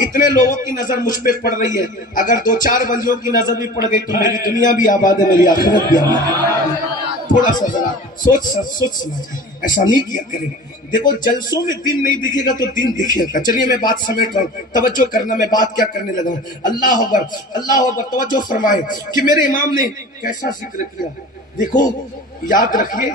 اتنے لوگوں کی نظر مجھ پہ پڑ رہی ہے, اگر 2-4 ولیوں کی نظر بھی پڑ گئی تو میری دنیا بھی آباد ہے, میری آخرت بھی آباد. تھوڑا سا ذرا سوچ سمجھ, ایسا نہیں کیا کریں. دیکھو جلسوں میں دین نہیں دکھے گا تو دین دکھے گا. چلیے میں بات سمیٹ رہا ہوں, توجہ کرنا, میں بات کیا کرنے لگا ہوں. اللہ اکبر, اللہ اکبر. توجہ فرمائے کہ میرے امام نے کیسا ذکر کیا. دیکھو یاد رکھیے,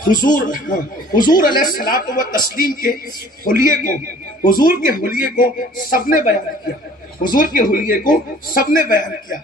حضور علیہ الصلوۃ والتسلیم کے حلیے کو, حضور کے حلیے کو سب نے بیان کیا, حضور کے حلیے کو سب نے بیان کیا.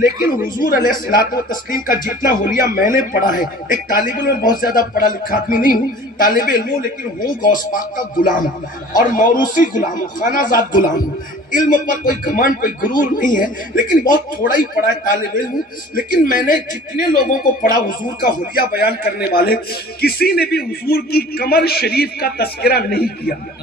لیکن حضور علیہ الصلوۃ والتسلیم کا جتنا حلیہ میں نے پڑھا ہے, ایک طالب علم, بہت زیادہ پڑھا لکھا آدمی نہیں ہوں, طالب علم ہوں, لیکن ہوں غوث پاک کا غلام اور موروثی غلام ہوں, خانہ زاد غلام ہوں. علم پر کوئی گھمنڈ, کوئی غرور نہیں ہے, لیکن بہت تھوڑا ہی پڑھا ہے, طالب علم ہوں. لیکن میں نے جتنے لوگوں کو پڑھا حضور کا حلیہ بیان کرنے والے, کسی نے بھی حضور کی کمر شریف کا تذکرہ نہیں کیا.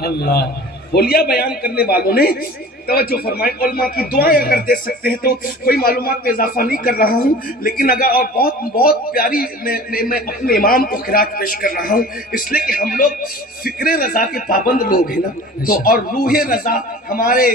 اللہ, حلیہ بیان کرنے والوں نے. توجہ فرمائیں, علماء کی دعائیں اگر دے سکتے ہیں تو, کوئی معلومات میں اضافہ نہیں کر رہا ہوں, لیکن اگر اور بہت پیاری میں اپنے امام کو خراج پیش کر رہا ہوں, اس لیے کہ ہم لوگ فکر رضا کے پابند لوگ ہیں نا, تو اور روح رضا ہمارے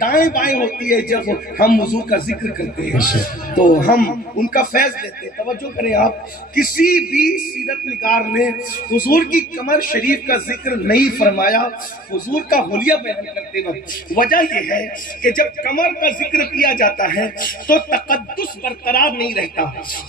دائیں بائیں ہوتی ہے. جب ہم حضور کا ذکر کرتے ہیں تو ہم ان کا فیض لیتے ہیں. توجہ کریں آپ, کسی بھی سیرت نگار نے حضور کی کمر شریف کا ذکر نہیں فرمایا حضور کا حلیہ بیان کرتے وقت. وجہ یہ ہے کہ جب کمر کا ذکر کیا جاتا ہے تو تقدس برقرار نہیں رہتا,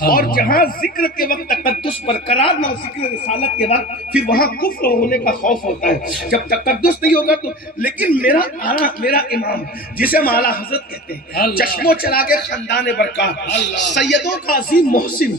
اور جہاں ذکر کے وقت تقدس برقرار نہ ہو, ذکر رسالت کے وقت, پھر وہاں کفر ہونے کا خوف ہوتا ہے. جب تقدس نہیں ہوگا تو. لیکن میرا امام جسے ہم اعلیٰ حضرت کہتے ہیں, چشم و چراغ خاندان برکات, سیدوں کا عظیم محسن,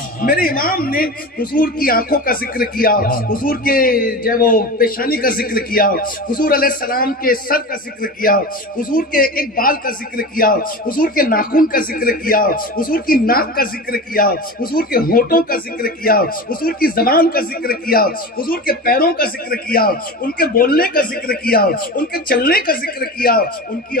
میرے امام نے حضور کی آنکھوں کا ذکر کیا, حضور کے جو وہ پیشانی کا ذکر کیا, حضور علیہ السلام کے سر کا ذکر کیا, حضور کے ایک بال کا ذکر کیا, حضور کے ناخن کا ذکر کیا, حضور کی ناک کا ذکر کیا, حضور کے ہونٹوں کا ذکر کیا, حضور کی زبان کا ذکر کیا, حضور کے پیروں کا ذکر کیا, ان کے بولنے کا ذکر کیا, ان کے چلنے کا ذکر کیا, ان کی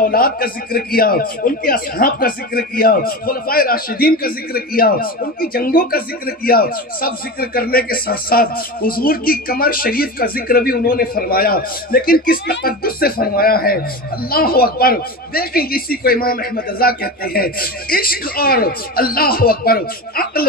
اولاد کا ذکر کیا, ان کے اصحاب کا ذکر کیا, خلفائے راشدین کا ذکر کیا, ان کی جنگوں کا ذکر کیا. سب ذکر کرنے کے ساتھ ساتھ حضور کی کمر شریف کا ذکر بھی انہوں نے فرمایا, لیکن کس تقدس سے فرمایا ہے. اللہ اکبر. دیکھیں اسی کو امام احمد رضا کہتے ہیں. عشق اور اللہ اکبر عقل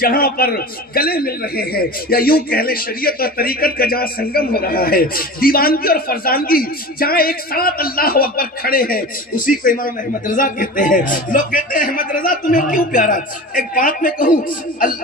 جہاں پر گلے مل رہے ہیں, یا یوں کہہ لیں شریعت اور طریقت کا جہاں سنگم ہو رہا ہے, دیوانگی اور فرزانگی جہاں ایک ساتھ اللہ اکبر کھڑے ہیں, اسی کو امام احمد رضا کہتے ہیں. لوگ کہتے ہیں احمد رضا تمہیں کیوں پیارا. ایک بات میں کہوں,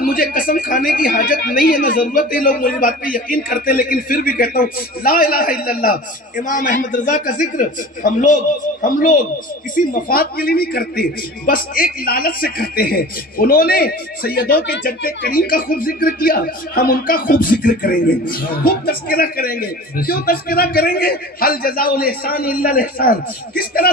مجھے قسم کھانے کی حاجت نہیں ہے, نہ ضرورت ہے, لوگ میری بات پہ یقین کرتے, لیکن پھر بھی کہتا ہوں لا الہ الا اللہ. امام احمد رضا کا ذکر ہم لوگ کسی مفاد کے لیے نہیں کرتے, بس ایک لالچ سے کرتے ہیں. انہوں نے سیدوں کے جد کریم کا خوب ذکر کیا, ہم ان کا خوب ذکر کریں گے, خوب تذکرہ کریں گے. کیوں تذکرہ کریں گے؟ حل جزاء الاحسان الا الاحسان. کس طرح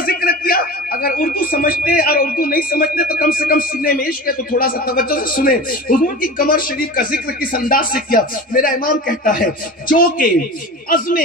ذکر کیا؟ اگر اردو سمجھتے اور اردو نہیں سمجھتے تو کم سے کم سینے میں عشق ہے تو تھوڑا سا توجہ سے سنیں. حضور کی کمر شریف کا ذکر کس انداز سے کیا. میرا امام کہتا ہے جو کہ عزم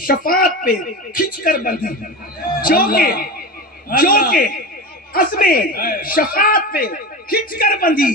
شفاعت پہ کھچ کر بندھی, جو کہ عزم شفاعت پہ کھچ کر بندھی,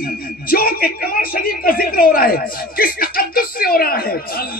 جو کہ کمر شریف کا ذکر ہو رہا ہے, کس تقدس سے ہو رہا ہے.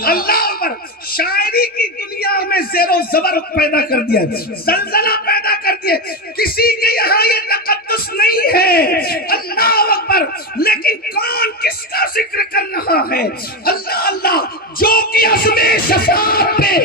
اللہ پر شاعری کی دنیا میں زیر و زبر پیدا کر دیا, زلزلہ پیدا کر دیا. کسی کے یہاں یہ تقدس نہیں ہے, اللہ اکبر. لیکن کون کس کا ذکر کر رہا ہے؟ اللہ اللہ. جو کہ عزم شفاعت پہ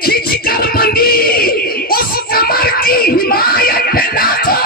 کھچ کر بندھی, اس کمر کی حمایت پہ لاکھوں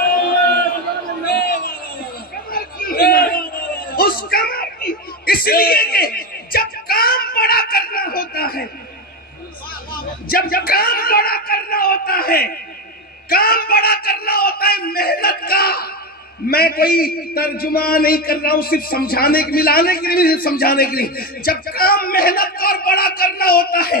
میں کوئی ترجمہ نہیں کر رہا ہوں، صرف سمجھانے کے ملانے کے لیے، سمجھانے کے لیے۔ جب کام محنت اور بڑا کرنا ہوتا ہے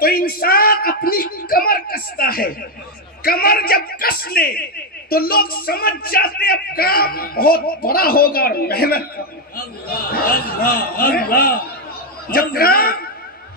تو انسان اپنی کمر کستا ہے، کمر جب کس لے تو لوگ سمجھ جاتے اب کام بہت بڑا ہوگا اور محنت جب کام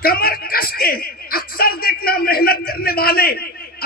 کمر کس کے، اکثر دیکھنا محنت کرنے والے،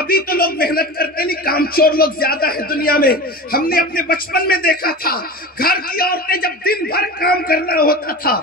ابھی تو لوگ محنت کرتے نہیں، کام چور لوگ زیادہ ہے دنیا میں۔ ہم نے اپنے بچپن میں دیکھا تھا گھر کی عورتیں جب دن بھر کام کرنا ہوتا تھا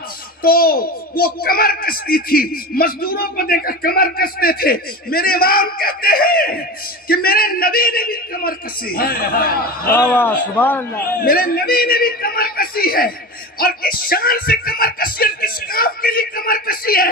تو وہ کمر کستی تھی، مزدوروں کو دیکھا کمر کستے تھے۔ میرے امام کہتے ہیں کہ میرے نبی نے بھی کمر کسی ہے، میرے نبی نے بھی کمر کسی ہے، اور کس شان سے کمر کسی ہے، کس کام کے لیے کمر کسی ہے۔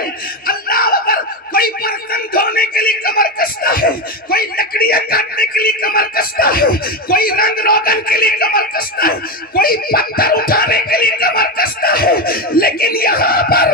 اللہ اکبر، کوئی برتن دھونے کے لیے کمر کستا ہے، کوئی لکڑیاں کاٹنے کے لیے کمر کستا ہے، کوئی رنگ روغن کے لیے کمر کستا ہے، کوئی پتھر اٹھانے کے لیے کمر کستا ہے، لیکن یہاں پر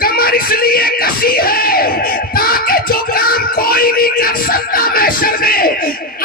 کمر اس لیے کسی ہے تاکہ جو کام کوئی نہیں کر سکتا محشر میں،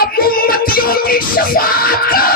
اب امتیوں کی شفاعت کا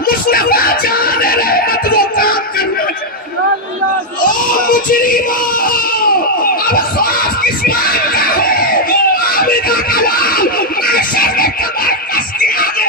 مصطفیٰ جان رحمت وہ کام کرنا چاہتا۔ او مجرموں، اب خوف کس بات کا ہے؟ آمینہ نوال محشر میں کمر کس کے آگے،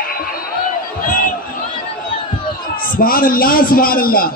سبحان اللہ سبحان اللہ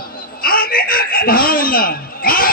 آمینہ سبحان اللہ۔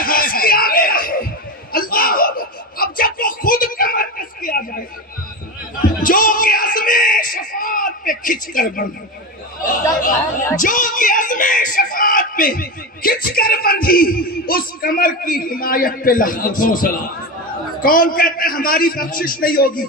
کس کے آگے ہے اللہ۔ اب جب وہ خود کمر کس کے آ جائے جو کہ عزم شفاعت پہ کھچ کر بندھی، جو کہ عزم شفاعت پہ کھچ کر بندھی، اس کمر کی حمایت پہ لاکھوں سلام۔ کون کہتا ہے ہماری بخشش نہیں ہوگی؟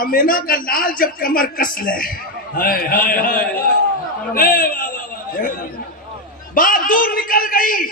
آمینہ کا لال جب کمر کس لے، بات دور نکل گئی۔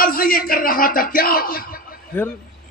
عرض یہ کر رہا تھا کیا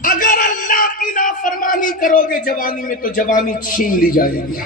اگر اللہ کی نافرمانی کرو گے جوانی میں تو جوانی چھین لی جائے گی۔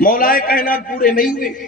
مولا کائنات بوڑھے نہیں ہوئے،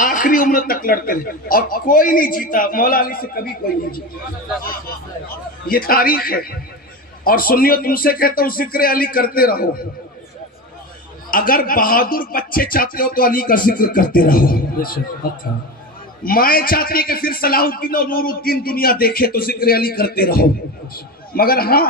آخری عمر تک لڑتے رہے اور کوئی نہیں جیتا، مولا علی سے کبھی کوئی نہیں جیتا، یہ تاریخ ہے۔ اور سنیو تم سے کہتا ہوں ذکر علی کرتے رہو، اگر بہادر بچے چاہتے ہو تو علی کا ذکر کرتے رہو۔ مائیں چاہتی ہے کہ پھر صلاح الدین اور نور الدین دنیا دیکھے تو ذکر علی کرتے رہو، مگر ہاں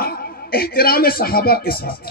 احترام صحابہ کے ساتھ،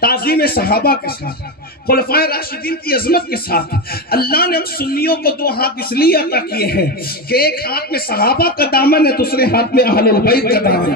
تعظیم صحابہ کے ساتھ، خلفائے راشدین کی عظمت کے ساتھ۔ اللہ نے ہم سنیوں کو دو ہاتھ اس لیے عطا کیے ہیں کہ ایک ہاتھ میں صحابہ کا دامن ہے، دوسرے ہاتھ میں اہل البیت کا دامن۔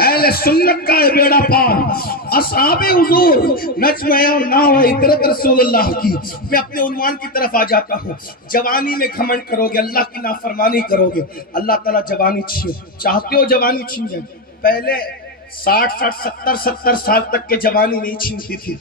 اہل سنت کا ہے بیڑا پار، اصحاب حضور نجم اور ناو عطرت رسول اللہ کی۔ میں اپنے عنوان کی طرف آ جاتا ہوں۔ جوانی میں گھمنڈ کرو گے، اللہ کی نافرمانی کرو گے، اللہ تعالیٰ جوانی چاہتے ہو جوانی چھین جائے۔ پہلے 60 سال تک کے جوانی نہیں چھینتی تھی،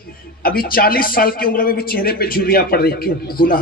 ابھی 40 سال کی عمر میں بھی چہرے پہ جھریاں پڑ رہی، کیوں؟ گناہ،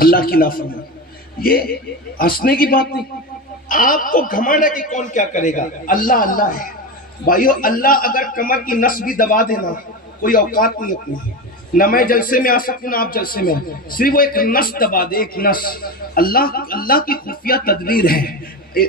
اللہ کی نافرمانی۔ یہ ہنسنے کی بات نہیں، آپ کو گھمنڈ ہے کہ کون کیا کرے گا، اللہ اللہ ہے بھائیو۔ اللہ اگر کمر کی نس بھی دبا دینا کوئی اوقات نہیں اپنی، نہ میں جلسے میں آ سکوں نہ آپ جلسے میں، صرف وہ ایک نس دبا دے، ایک نس۔ اللہ کی خفیہ تدبیر ہے۔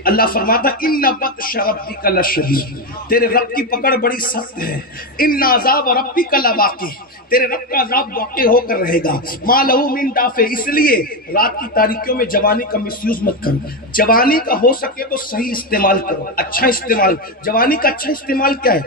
اللہ فرماتا ان بطش ربک لشدید، تیرے رب کی پکڑ بڑی سخت ہے۔ ان عذاب ربک لواقع، تیرے رب کا عذاب واقع ہو کر رہے گا۔ ما لہ من دافع، اس لیے رات کی تاریکیوں میں جوانی کا مس یوز مت کرو، جوانی کا ہو سکے تو صحیح استعمال کرو، اچھا استعمال۔ جوانی کا اچھا استعمال کیا ہے؟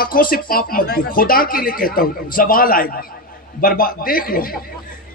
آنکھوں سے پاپ مت دو، خدا کے لیے کہتا ہوں، زوال آئے گا، برباد۔ دیکھ لو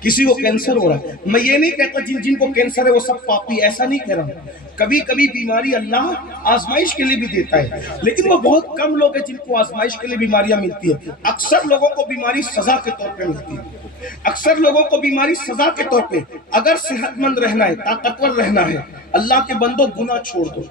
کسی کو کینسر ہو رہا ہے، میں یہ نہیں کہتا جن کو کینسر ہے وہ سب پاپی، ایسا نہیں کہہ رہا ہوں۔ کبھی کبھی بیماری اللہ آزمائش کے لیے بھی دیتا ہے، لیکن وہ بہت کم لوگ ہیں جن کو آزمائش کے لیے بیماریاں ملتی ہیں۔ اکثر لوگوں کو بیماری سزا کے طور پہ ملتی ہے، اکثر لوگوں کو بیماری سزا کے طور پہ۔ اگر صحت مند رہنا ہے، طاقتور رہنا ہے، اللہ کے بندوں گناہ چھوڑ دو،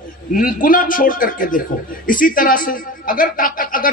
گناہ چھوڑ کر کے دیکھو۔ اسی طرح سے اگر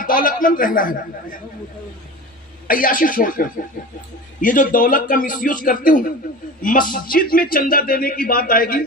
دولت مند رہنا ہے، عیاشی چھوڑ کر، یہ جو دولت کا مس یوز کرتے ہوں، مسجد میں چندہ دینے کی بات آئے گی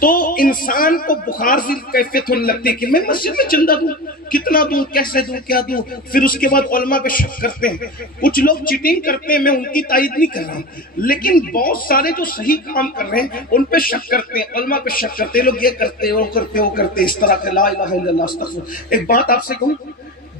تو انسان کو بخار سی کیفیت ہونے لگتی ہے کہ میں مسجد میں چندہ دوں، کتنا دوں، کیسے دوں، کیا دوں۔ پھر اس کے بعد علماء پہ شک کرتے ہیں، کچھ لوگ چیٹنگ کرتے ہیں، میں ان کی تائید نہیں کر رہا، لیکن بہت سارے جو صحیح کام کر رہے ہیں ان پہ شک کرتے ہیں، علماء پہ شک کرتے ہیں، لوگ یہ کرتے وہ کرتے وہ کرتے، اس طرح کے لا الہ الا اللہ استغفر۔ ایک بات آپ سے کہوں،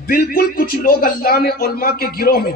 بالکل کچھ لوگ اللہ نے علماء کے گروہ میں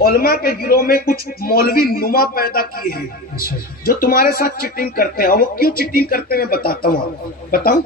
علماء کے گروہ میں کچھ مولوی نما پیدا کیے ہیں جو تمہارے ساتھ چیٹنگ کرتے ہیں. اور وہ کیوں چیٹنگ کرتے ہیں میں بتاتا ہوں. آپ بتاؤں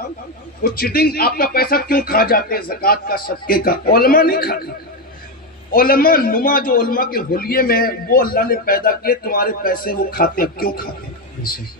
وہ چیٹنگ آپ کا پیسہ کیوں کھا جاتے ہیں؟ زکوٰۃ کا، صدقے کا. علماء نہیں کھاتے. علماء نما جو علماء کے حلیے میں ہے وہ اللہ نے پیدا کیے. تمہارے پیسے وہ کھاتے ہیں. کیوں کھاتے ہیں؟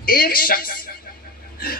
ایک شخص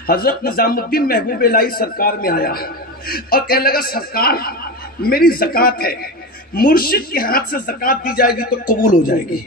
حضرت نظام الدین محبوب الہی سرکار میں آیا اور کہنے لگا سرکار میری زکوٰۃ ہے، مرشد کے ہاتھ سے زکوٰۃ دی جائے گی تو قبول ہو جائے گی.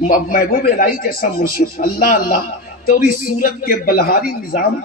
محبوب الہی جیسا مرشد، اللہ اللہ توری صورت کے بلہاری نظام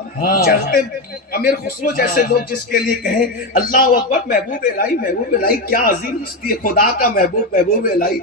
چڑھتے امیر خسرو جیسے لوگ جس کے لیے کہیں اللہ اکبر محبوب الہی. محبوب الہی کیا عظیم ہستی ہے، خدا کا محبوب محبوب الہی.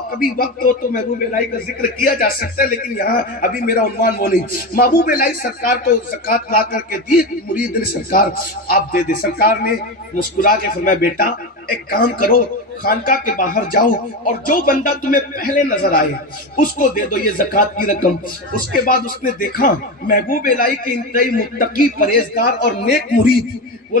کبھی وقت ہو تو محبوب الہی کا ذکر کیا جا سکتا ہے، لیکن یہاں ابھی میرا عنوان وہ نہیں. محبوب الہی سرکار کو زکوٰۃ لا کر کے دی. مرید نے سرکار آپ دے دے. سرکار نے مسکرا کے فرمایا بیٹا ایک کام کرو، خانقاہ کے باہر جاؤ اور جو بندہ تمہیں پہلے نظر آئے اس کو دے دو یہ زکوٰۃ کی رقم. اس کے بعد اس نے دیکھا محبوب الہی کے انتہائی متقی پرہیزگار اور نیک مرید وہ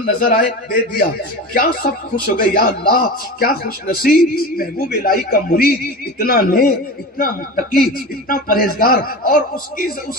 نظر آئے، دے دیا. کیا سب خوش ہو گئے، یا اللہ کیا خوش نصیب محبوب الہی کا مرید، اتنا نیک، اتنا متقی، اتنا پرہیزگار، اور اس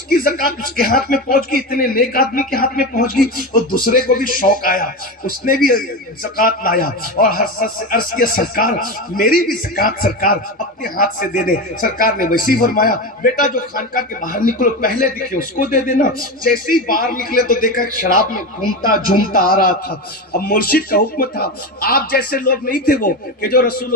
کی زکوٰۃ اس کے ہاتھ میں پہنچ گئی، اتنے نیک آدمی کے ہاتھ میں پہنچ گئی. اور دوسرے کو بھی شوق آیا، اس نے بھی زکوٰۃ لایا اور عرض کیا سرکار میری بھی زکوٰۃ سرکار اپنے ہاتھ سے دے دے. سرکار نے ویسی فرمایا بیٹا جو خانقاہ کے باہر نکلو پہلے دکھے اس کو دے دینا. جیسے ہی باہر نکلے تو دیکھا شراب میں گھومتا جھومتا آ رہا تھا. اب مرشد کا حکم تھا، آپ جیسے لوگ نہیں تھے وہ کہ جو رسول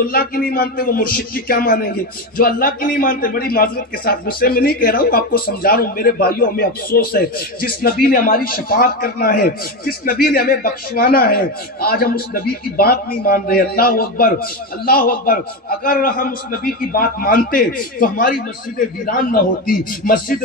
اللہ کی نہیں مانتے وہ مرشد کی کیا مانیں گے، جو اللہ کی نہیں مانتے. بڑی معذرت کے ساتھ غصے میں نہیں کہہ رہا ہوں، آپ کو سمجھا رہا ہوں میرے بھائیوں. ہمیں افسوس ہے جس نبی نے ہماری شفاعت کرنا ہے، جس نبی نے ہمیں بخشوانا ہے، آج ہم اس نبی کی بات نہیں مان رہے. اللہ اکبر اللہ اکبر. اگر ہم اس نبی کی بات مانتے تو ہماری مسجد ویران نہ ہوتی، مسجد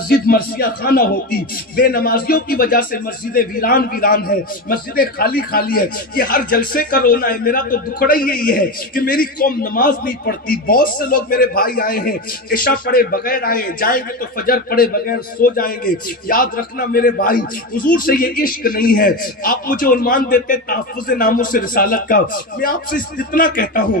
مرثیہ خانہ نہ ہوتی. بے نمازیوں کی وجہ سے مسجد ویران ہے، مسجد خالی خالی ہے. یہ ہر جلسے کا رونا ہے. میرا تو دکھڑا یہی ہے کہ میری قوم نماز نہیں پڑھتی. بہت سے لوگ میرے بھائی آئے ہیں عشاء پڑھے بغیر آئے، جائیں گے تو فجر پڑھے بغیر سو جائیں گے. یاد رکھنا میرے بھائی حضور سے یہ عشق نہیں ہے. آپ مجھے عنوان دیتے تحفظ ناموس رسالت کا. میں آپ سے اتنا کہتا ہوں،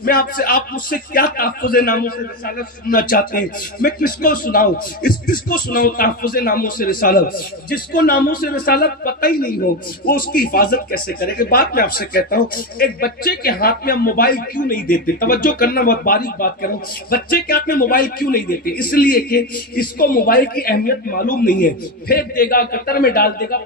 میں آپ مجھ سے کیا تحفظ ناموس رسالت سننا چاہتے ہیں؟ میں کس کو سناؤں؟ کس کو سناؤں تحفظ ناموس رسالت؟ جس کو ناموس رسالت پتہ ہی نہیں ہو وہ اس کی حفاظت کیسے کرے گا؟ بات میں آپ سے کہتا ہوں، ایک بچے کے ہاتھ میں ہم موبائل کیوں نہیں دیتے؟ توجہ کرنا، بہت باریک بات کر رہا ہوں. بچے کے ہاتھ میں موبائل کیوں نہیں دیتے؟ اس لیے کہ اس کو موبائل کی اہمیت معلوم نہیں ہے. پھینک دے گا، گٹر میں ڈال دے گا،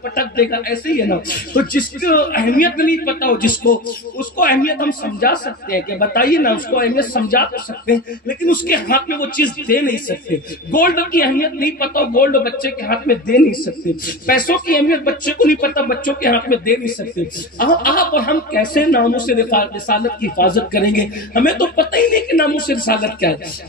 پٹک دے گا، ایسے ہی ہے نا. تو جس کو اہمیت نہیں پتا ہو، جس کو اس کو اہمیت ہم سمجھا سکتے ہیں کہ بتائیے نا، اس کو اہمیت سمجھا تو سکتے ہیں، لیکن اس کے ہاتھ میں وہ چیز دے نہیں سکتے. گولڈ کی اہمیت نہیں پتا ہو، گولڈ بچے کے ہاتھ میں دے نہیں سکتے. پیسوں کی اہمیت بچے کو نہیں پتا، بچوں کے ہاتھ میں دے نہیں سکتے. آپ اور ہم کیسے ناموس رسالت کی حفاظت کریں گے؟ ہمیں تو پتہ ہی نہیں کہ ناموس رسالت کیا ہے.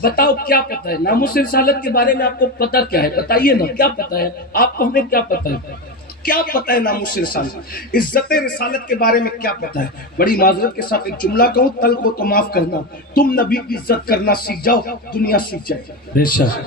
بتاؤ کیا پتہ ہے ناموس رسالت کے بارے میں؟ آپ کو پتہ کیا ہے؟ بتائیے نا کیا پتہ ہے آپ کو؟ ہمیں کیا پتہ ہے؟ کیا پتہ ہے ناموس رسالت؟ عزت رسالت کے بارے میں کیا پتہ ہے؟ بڑی معذرت کے ساتھ ایک جملہ کہوں، تل کو تو معاف کرنا. تم نبی کی عزت کرنا سیکھ جاؤ، دنیا سیکھ جائے. بے شک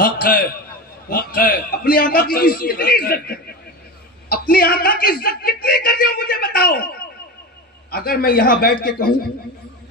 حق ہے، حق ہے. اپنی آقا کی کتنی عزت کرتے، اپنی آقا کی عزت کتنی کرتے ہو مجھے بتاؤ. اگر میں یہاں بیٹھ کے کہوں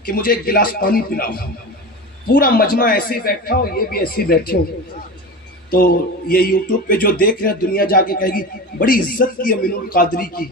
کہ مجھے ایک گلاس پانی پلاؤ، پورا مجمع ایسے ہی بیٹھا ہو، یہ بھی ایسے ہی بیٹھے ہو، تو یہ یوٹیوب پہ جو دیکھ رہے ہیں دنیا جا کے کہے گی بڑی عزت کی امین القادری کی.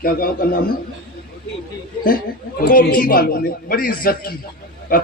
کیا گاؤں کا نام ہے؟ کوٹھی والوں نے بڑی عزت کی.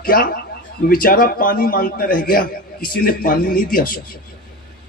کیا بیچارہ پانی مانگتا رہ گیا، کسی نے پانی نہیں دیا.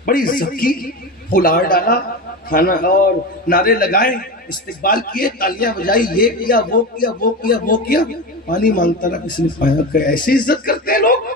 بڑی عزت کی، پھلار ڈالا، کھانا اور نعرے لگائے، استقبال کیے، تالیاں بجائی، یہ کیا وہ کیا وہ کیا وہ کیا. پانی مانگتا رہا، کسی نے پایا. ایسی عزت کرتے ہیں لوگ.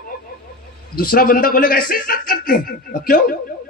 دوسرا بندہ بولے گا ایسے عزت کرتے ہیں. کیوں؟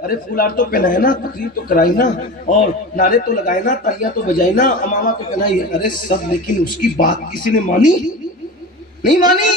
ارے پھولار تو پہنائے نا، تقریر تو کرائی نا، اور نعرے تو لگائے نا، تالیاں تو بجائی نا، امامہ تو پہنائی. ارے سب، لیکن اس کی بات کسی نے مانی نہیں مانی.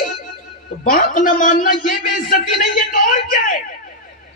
تو بات نہ ماننا یہ بے عزتی نہیں ہے تو اور کیا ہے؟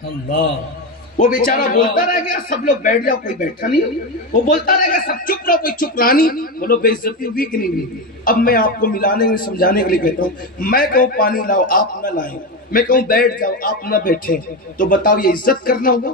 اللہ. وہ بیچارہ بولتا رہ گیا، سب لوگ بیٹھ جاؤ، کوئی بیٹھا نہیں. وہ بولتا رہ گیا، سب چپ رہو، کوئی چپ رہا نہیں. بولو بے عزتی ہوئی کہ نہیں ہوئی؟ اب میں آپ کو ملانے میں سمجھانے کے لیے کہتا ہوں، میں کہوں پانی لاؤ آپ نہ لائیں، میں کہوں بیٹھ جاؤ آپ نہ بیٹھیں، تو بتاؤ یہ عزت کرنا ہوگا؟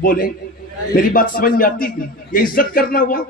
بولیں میری بات سمجھ میں آتی تھی؟ یہ عزت کرنا ہوا؟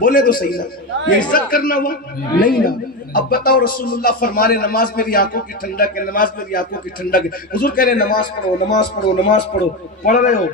بولے تو صحیح نا، یہ عزت کرنا ہوا؟ نہیں نا۔ اب بتاؤ رسول اللہ فرما رہے نماز میری آنکھوں کی ٹھنڈک ہے، نماز میری آنکھوں کی ٹھنڈک ہے، حضور کہہ رہے نماز پڑھو نماز پڑھو نماز پڑھو، پڑھ رہے ہو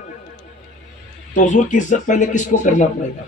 تو حضور کی عزت پہلے کس کو کرنا پڑے گا؟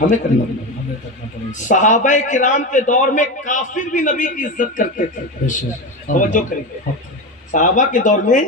ہمیں کرنا پڑے گا۔ صحابہ کرام کے دور میں کافر بھی نبی کی عزت کرتے تھے، توجہ کریں، صحابہ کے دور میں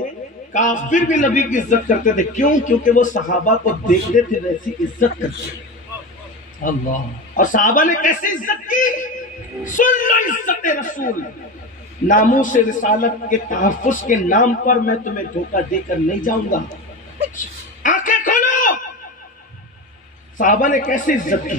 کافر بھی نبی کی عزت کرتے تھے، کیوں؟ کیونکہ وہ صحابہ کو دیکھتے تھے ویسی عزت کرتے تھے۔ اللہ، اور صحابہ نے کیسے عزت کی؟ سن لو عزت رسول، ناموس رسالت کے تحفظ کے نام پر میں تمہیں دھوکہ دے کر نہیں جاؤں گا۔ آنکھیں کھولو، صحابہ نے کیسے عزت کی؟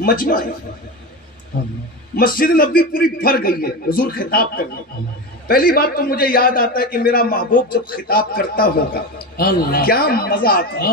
مجمع ہے، مسجد نبوی پوری بھر گئی ہے، حضور خطاب کر رہے ہیں۔ پہلی بات تو مجھے یاد آتا ہے کہ میرا محبوب جب خطاب کرتا ہوگا کیا مزہ آتا ہے،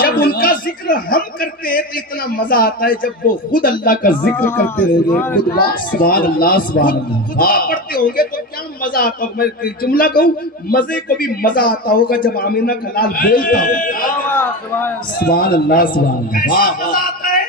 جب ان کا ذکر ہم کرتے ہیں تو اتنا مزہ آتا ہے، جب وہ خود اللہ کا ذکر کرتے رہیں گے، خود سبحان اللہ سبحان اللہ پڑھتے ہوں گے تو کیا مزہ آتا ہوگا۔ میں جملہ کہوں، مزے کو بھی مزہ آتا ہوگا جب آمینہ کا لال بولتا ہوگا، سبحان اللہ سبحان اللہ، مزہ آتا ہے۔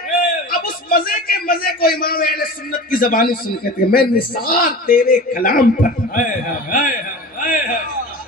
اب اس مزے کے مزے کو امام اہل سنت کی زبانی سن کہتے ہیں، میں نثار تیرے کلام پر،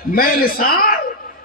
میں نثار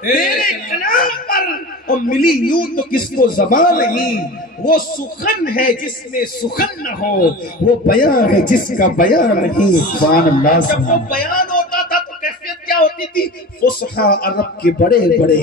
تیرے کلام پر، اور ملی یوں تو کس کو زبان نہیں، وہ سخن ہے جس میں سخن نہ ہو، وہ بیان ہے جس کا بیان نہیں، سبحان اللہ۔ جب وہ بیان ہوتا تھا تو کیفیت کیا ہوتی تھی؟ فصحا عرب کے بڑے بڑے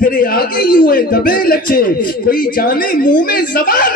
تیرے آگے ہی ہوئے دبے لچے، کوئی جانے منہ میں زبان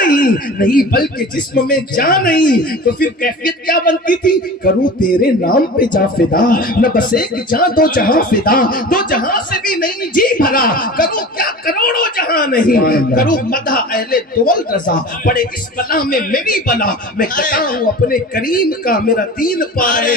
نہیں بلکہ جسم میں جان نہیں، تو پھر کیفیت کیا بنتی تھی؟ کروں تیرے نام پہ جا فدا، نہ بس ایک جہاں دو جہاں فدا، دو جہاں سے بھی نہیں جی بھرا، کروں کیا کروڑوں جہاں نہیں، کروں مدح اہل دول رضا، پڑے اس بلا میں میری بلا، میں کہتا ہوں اپنے کریم کا میرا دین پائے۔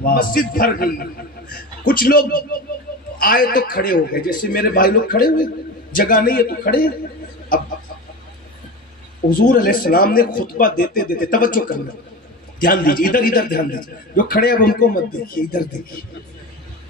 مسجد بھر گئی، کچھ لوگ آئے تو کھڑے ہو گئے، جیسے میرے بھائی لوگ کھڑے ہوئے، جگہ نہیں ہے تو کھڑے ہیں۔ اب حضور علیہ السلام نے خطبہ دیتے دیتے، توجہ کرنا، دھیان دیجیے، ادھر ادھر دھیان دیجیے، جو کھڑے اب ان کو مت دیکھیے، ادھر دیکھیے،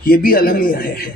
یہ بھی الہمی آئے ہیں،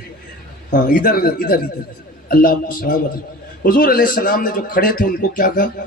ہاں ادھر ادھر ادھر، اللہ آپ کو سلامت رکھے۔ حضور علیہ السلام نے جو کھڑے تھے ان کو کیا کہا؟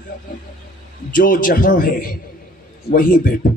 جو جہاں ہے وہیں بیٹھو۔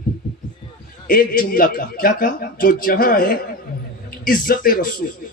ایک جملہ کا کیا کہا؟ جو جہاں ہے، عزت رسول،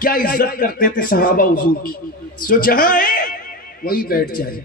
کیا عزت کرتے تھے صحابہ حضور کی؟ جو جہاں ہے وہیں بیٹھ جائے،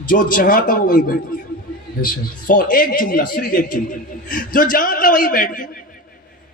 جو جہاں تھا وہ وہیں بیٹھ گیا، فور ایک جملہ، صرف ایک جملہ، جو جہاں تھا وہیں بیٹھ گیا۔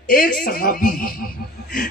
ایک صحابی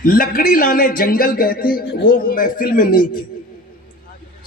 لکڑی لانے جنگل گئے تھے، وہ محفل میں نہیں تھے،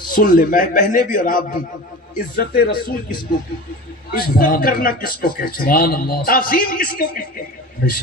سن لے میں بہنیں بھی اور آپ بھی، عزت رسول کس کو، عزت کرنا کس کو کہتے ہیں، تعظیم کس کو کہتے ہیں،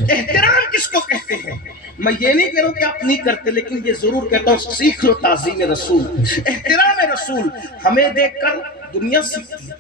احترام کس کو کہتے ہیں؟ میں یہ نہیں کہہ رہا ہوں کہ آپ نہیں کرتے، لیکن یہ ضرور کہتا ہوں سیکھ لو تعظیم رسول، احترام رسول۔ ہمیں دیکھ کر دنیا سیکھتی ہے،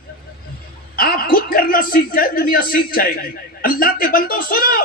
آپ خود کرنا سیکھ جائے دنیا سیکھ جائے گی۔ اللہ کے بندوں سنو،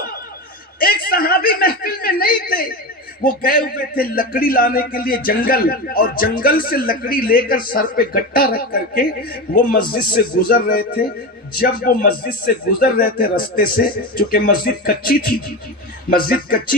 ایک صحابی محفل میں نہیں تھے، وہ گئے ہوئے تھے لکڑی لانے کے لیے جنگل، اور جنگل سے لکڑی لے کر سر پہ گٹا رکھ کر کے وہ مسجد سے گزر رہے تھے۔ جب وہ مسجد سے گزر رہے تھے رستے سے، چونکہ مسجد کچی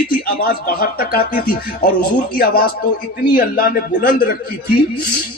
تھی، آواز باہر تک آتی تھی، اور حضور کی آواز تو اتنی اللہ نے بلند رکھی تھی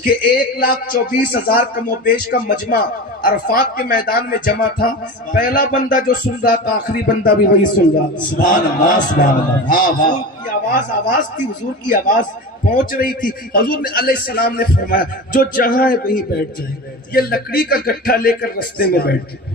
کہ 1,24,000 کم و بیش کا مجمع عرفات کے میدان میں جمع تھا۔ پہلا بندہ جو سن رہا تھا، آخری بندہ بھی وہی سن رہا، سبحان اللہ سبحان اللہ۔ حضور کی آواز تھی، حضور کی آواز پہنچ رہی تھی۔ حضور نے علیہ السلام نے فرمایا جو جہاں ہے وہیں بیٹھ جائے، یہ لکڑی کا گٹھا لے کر رستے میں بیٹھ گئے۔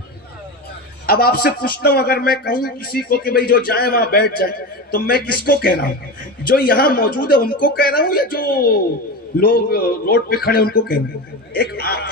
اب آپ سے پوچھتا ہوں، اگر میں کہوں کسی کو کہ بھئی جو جائے وہاں بیٹھ جائے، تو میں کس کو کہہ رہا ہوں؟ جو یہاں موجود ہے ان کو کہہ رہا ہوں، یا جو لوگ روڈ پہ کھڑے ان کو کہہ رہا ہوں؟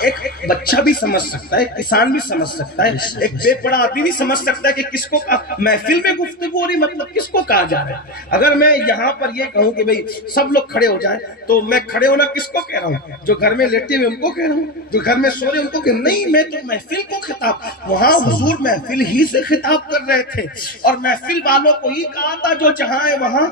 ایک بچہ بھی سمجھ سکتا ہے، ایک کسان بھی سمجھ سکتا ہے، ایک بے پڑھا آدمی بھی سمجھ سکتا ہے کہ کس کو محفل میں گفتگو ہو رہی، مطلب کس کو کہا جا رہا ہے۔ اگر میں یہاں پر یہ کہوں کہ بھئی سب لوگ کھڑے ہو جائیں، تو میں کھڑے ہونا کس کو کہہ رہا ہوں؟ جو گھر میں لیٹے ہوئے ان کو کہہ رہا ہوں، جو گھر میں سو رہے ان کو کہہ رہا ہوں؟ نہیں، میں تو محفل کو خطاب، وہاں حضور محفل ہی سے خطاب کر رہے تھے، اور محفل والوں کو ہی کہا تھا جو جہاں ہے وہاں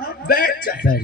بیٹھ جائے۔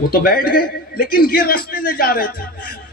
وہ تو بیٹھ گئے، لیکن یہ راستے سے جا رہے تھے،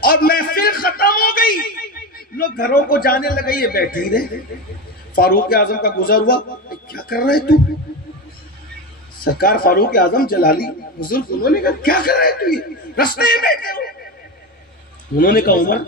اور محفل ختم ہو گئی، لوگ گھروں کو جانے لگے، یہ بیٹھے ہی رہے۔ فاروق اعظم کا گزر ہوا، کیا کر رہے تو؟ سرکار فاروق اعظم جلالی حضور انہوں نے کہا کیا کر رہے تو؟ یہ راستے میں بیٹھے ہو، انہوں نے کہا عمر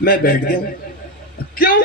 میں بیٹھ گیا ہوں۔ کیوں؟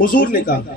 حضور نے کہا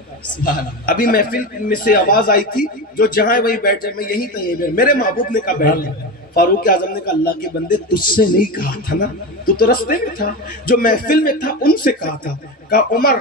ابھی محفل میں سے آواز آئی تھی جو جہاں وہی بیٹھ جائے، میں یہیں تھا یہیں بیٹھ۔ میرے محبوب نے کہا بیٹھ گیا۔ فاروق اعظم نے کہا اللہ کے بندے تجھ سے نہیں کہا تھا نا، تو رستے میں تھا، جو محفل میں تھا ان سے کہا تھا۔ کہا عمر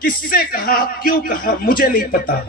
کس سے کہا، کیوں کہا مجھے نہیں پتا،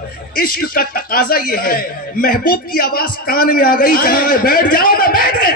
عشق کا تقاضا یہ ہے، محبوب کی آواز کان میں آ گئی، کہا میں بیٹھ جاؤں، میں بیٹھ گیا۔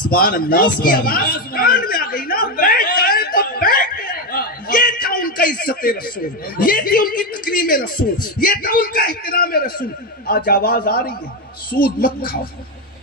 سبحان اللہ، اس کی آواز کان میں آ گئی نا، بیٹھ جائے تو بیٹھ گیا۔ یہ تھا ان کا عزت رسول، یہ تھی ان کی تکریم رسول، یہ تھا ان کا احترام رسول۔ آج آواز آ رہی ہے سود مت کھاؤ،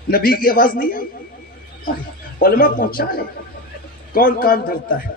نبی کی آواز نہیں آئی، علماء پہنچائے، کون کان دھرتا ہے،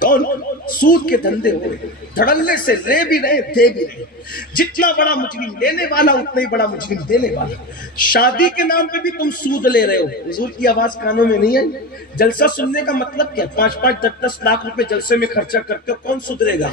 کون سود کے دھندے ہو رہے، دھڑلے سے لے بھی رہے دے بھی رہے، جتنا بڑا مجرم لینے والا اتنا ہی بڑا مجرم دینے والا۔ شادی کے نام پہ بھی تم سود لے رہے ہو، حضور کی آواز کانوں میں نہیں آئی۔ جلسہ سننے کا مطلب کیا، 5-5 10-10 لاکھ روپے جلسے میں خرچہ کرتے ہو، کون سدھرے گا؟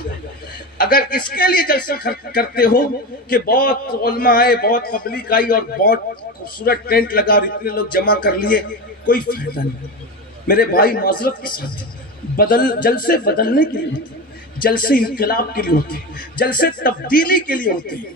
اگر اس کے لیے جلسہ کرتے ہو کہ بہت علماء آئے، بہت پبلک آئی اور بہت خوبصورت ٹینٹ لگا اور اتنے لوگ جمع کر لیے، کوئی فائدہ نہیں۔ میرے بھائی معذرت کے ساتھ جلسے بدلنے کے لیے ہوتے ہیں، جلسے انقلاب کے لیے ہوتے ہیں، جلسے تبدیلی کے لیے ہوتے ہیں۔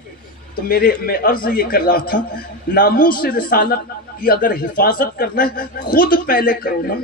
تو میں عرض یہ کر رہا تھا، ناموس رسالت کی اگر حفاظت کرنا ہے خود پہلے کرو نا۔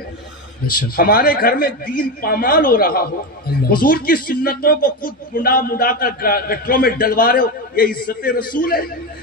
ہمارے گھر میں دین پامال ہو رہا ہو، حضور کی سنتوں کو خود مڈا کر گٹروں میں ڈلوا رہے ہو، یہ عزت رسول ہے،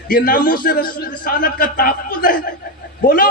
یہ ناموس رسالت کا تحفظ ہے۔ بولو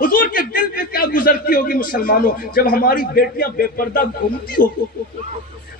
حضور کے دل پہ کیا گزرتی ہوگی مسلمانوں جب ہماری بیٹیاں بے پردہ گھومتی ہو،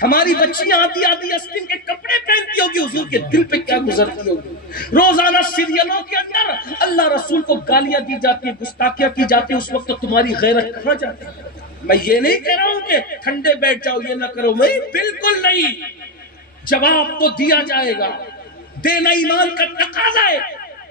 ہماری بچیاں آدھی آستین کے کپڑے پہنتی ہوگی، حضور کے دل پہ کیا گزرتی ہوگی۔ روزانہ سیریلوں کے اندر اللہ رسول کو گالیاں دی جاتی ہیں، گستاخیاں کی جاتی ہیں، اس وقت تمہاری غیرت کہاں جاتی ہے؟ میں یہ نہیں کہہ رہا ہوں کہ ٹھنڈے بیٹھ جاؤ، یہ نہ کرو، میں بالکل نہیں، جواب تو دیا جائے گا، دینا ایمان کا تقاضا ہے،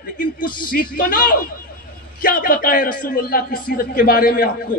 لیکن کچھ سیکھ تو نہ ہو۔ کیا پتا ہے رسول اللہ کی سیرت کے بارے میں آپ کو؟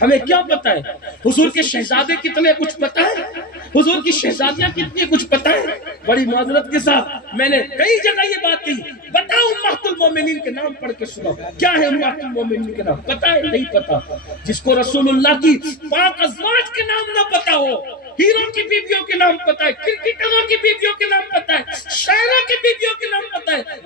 ہمیں کیا پتا ہے؟ حضور کے شہزادے کتنے کچھ پتا ہے؟ حضور کی شہزادیاں کتنی کچھ پتا ہے؟ بڑی معذرت کے ساتھ میں نے کئی جگہ یہ بات کی، بتاؤ امہات المومنین کے نام پڑھ کے سناؤ، کیا ہے امہات المومنین کے نام؟ پتا ہے؟ نہیں پتا۔ جس کو رسول اللہ کی پاک ازواج کے نام نہ پتا ہو، ہیروں کی بیویوں کے نام پتا ہے، کرکٹروں کی بیویوں کے نام پتا ہے، شاعروں کی بیویوں کے نام پتا ہے،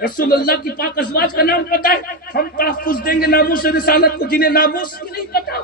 رسول اللہ کی پاک ازواج کا نام پتا ہے، ہم تحفظ دیں گے ناموس رسالت کو جنہیں ناموس کی نہیں پتا۔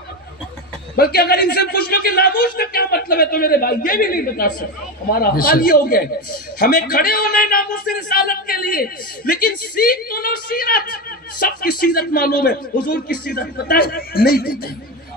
بلکہ اگر ان سے پوچھ لو کہ ناموس کا کیا مطلب ہے تو میرے بھائی یہ بھی نہیں بتا سکتے۔ ہمارا حال یہ ہو گیا ہے، ہمیں کھڑے ہونا ہے ناموس رسالت کے لیے، لیکن سیکھ تو لو سیرت۔ سب کی سیرت معلوم ہے، حضور کی سیرت پتہ ہے؟ نہیں پتہ۔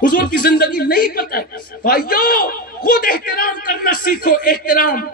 حضور کی زندگی نہیں پتہ ہے۔ بھائیو خود احترام کرنا سیکھو، احترام۔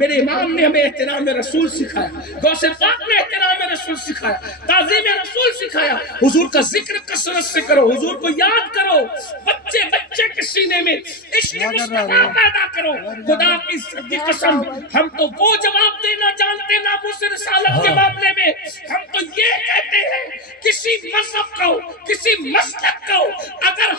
میرے امام نے ہمیں احترام رسول سکھایا، غوث پاک نے احترام رسول سکھایا، تعظیم رسول سکھایا۔ حضور کا ذکر کثرت سے کرو، حضور کو یاد کرو، بچے کے سینے میں عشق مصطفیٰ پیدا کرو۔ خدا کی عزت کی قسم، ہم تو وہ جواب دینا جانتے ناموس رسالت کے معاملے میں، ہم تو یہ کہتے ہیں کسی مذہب کا ہو، کسی مسلک کا ہو، اگر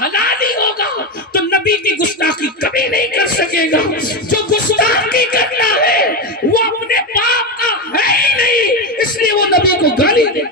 حلالی ہوگا تو نبی کی گستاخی کبھی نہیں کر سکے گا۔ جو گستاخی کرنا وہ اپنے باپ کا ہے ہی نہیں، اس لیے وہ نبی کو گالی دے۔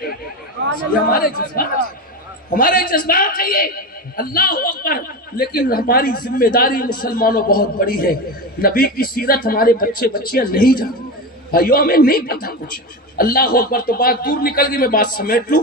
ہمارے جذبات ہے یہ، اللہ اکبر۔ لیکن ہماری ذمہ داری مسلمانوں بہت بڑی ہے، نبی کی سیرت ہمارے بچیاں نہیں جانتے۔ بھائیو ہمیں نہیں پتا کچھ، اللہ اکبر۔ تو بات دور نکل گئی، میں بات سمیٹ لوں،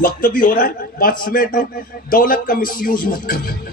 وقت بھی ہو رہا ہے، بات سمیٹ ہوں۔ دولت کا مس یوز مت کرو،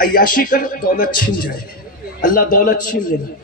عیاشی کر دولت چھن جائے، اللہ دولت چھین لے گا۔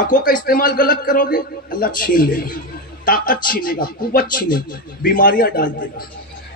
آنکھوں کا استعمال غلط کرو گے اللہ چھین لے گا، طاقت چھینے گا، قوت چھینے گا، بیماریاں ڈال دے گا۔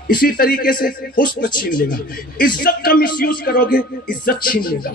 اسی طریقے سے حسن چھین لے گا، عزت کا مس یوز کرو گے عزت چھین لے گا،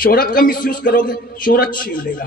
شہرت کا مس یوز کرو گے شہرت چھین لے گا،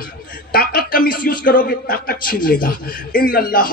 طاقت کا مس یوز کرو گے طاقت چھین لے گا۔ ان اللہ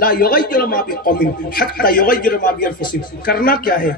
لا یغیر ما بقوم حتی یغیر ما بانفسہم۔ کرنا کیا ہے؟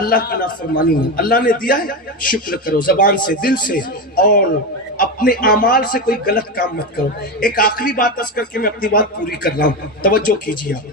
اللہ کی نافرمانی میں، اللہ نے دیا ہے شکر کرو، زبان سے، دل سے، اور اپنے اعمال سے کوئی غلط کام مت کرو۔ ایک آخری بات عرض کر کے میں اپنی بات پوری کر رہا ہوں، توجہ کیجیے آپ،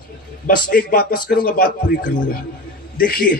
بس ایک بات عرض کروں گا، بات پوری کروں گا۔ دیکھیے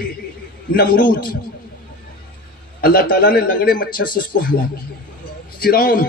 نمرود، اللہ تعالیٰ نے لنگڑے مچھر سے اس کو ہلاک کیا، فرعون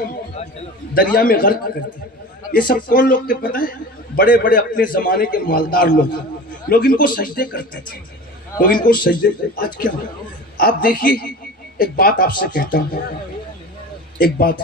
دریا میں غرق کر دیا۔ یہ سب کون لوگ تھے پتہ ہے؟ بڑے بڑے اپنے زمانے کے مالدار لوگ ان کو سجدے کرتے تھے، لوگ ان کو سجدے کرتے۔ آج کیا ہو؟ آپ دیکھیے ایک بات آپ سے کہتا ہوں، ایک بات،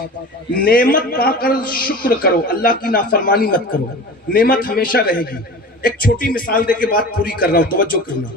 نعمت پا کر شکر کرو، اللہ کی نافرمانی مت کرو، نعمت ہمیشہ رہے گی۔ ایک چھوٹی مثال دے کے بات پوری کر رہا ہوں، توجہ کرنا۔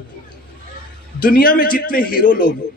دنیا میں جتنے ہیرو لوگ ہیں،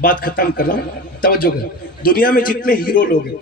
بات ختم کر رہا ہوں، توجہ کرنا، دنیا میں جتنے ہیرو لوگ ہیں،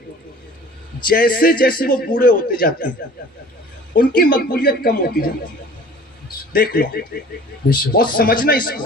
جیسے جیسے وہ بوڑھے ہوتے جاتے ہیں ان کی مقبولیت کم ہوتی جاتی ہے۔ دیکھ لو، بہت سمجھنا اس کو،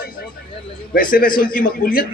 ویسے ویسے ان کی مقبولیت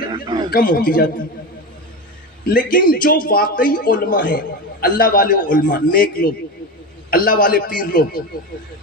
کم ہوتی جاتی ہے۔ لیکن جو واقعی علماء ہیں، اللہ والے علماء، نیک لوگ، اللہ والے پیر لوگ،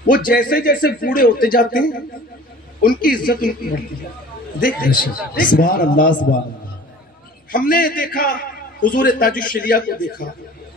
وہ جیسے جیسے بوڑھے ہوتے جاتے ہیں ان کی عزت ان کی بڑھتی جاتی ہے۔ دیکھ سبحان اللہ سبحان اللہ۔ ہم نے دیکھا حضور تاج الشریعہ کو دیکھا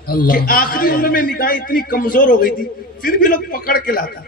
کہ آخری عمر میں نگاہیں اتنی کمزور ہو گئی تھی، پھر بھی لوگ پکڑ کے لاتا،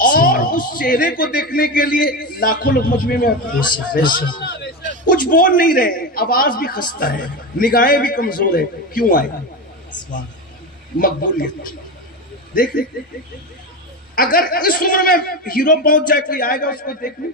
اور اس چہرے کو دیکھنے کے لیے لاکھوں لوگ مجمع میں آتے، کچھ بول نہیں رہے، آواز بھی خستہ ہے، نگاہیں بھی کمزور ہے، کیوں آئے؟ مقبولیت۔ دیکھ اگر اس عمر میں ہیرو پہنچ جائے، کوئی آئے گا اس کو دیکھنے؟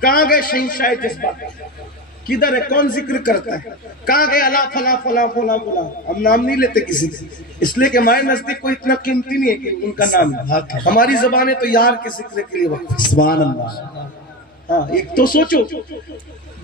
کہاں گئے شہنشاہ جذبات؟ کدھر ہے؟ کون ذکر کرتا ہے؟ کہاں گئے اللہ فلاں فلاں فلاں فلاں؟ ہم نام نہیں لیتے کسی سے، اس لیے کہ ہمارے نزدیک کوئی اتنا قیمتی نہیں ہے کہ ان کا نام ہے۔ ہماری زبانیں تو یار کے ذکر کے لیے وقت۔ سبحان اللہ۔ ہاں، ایک تو سوچو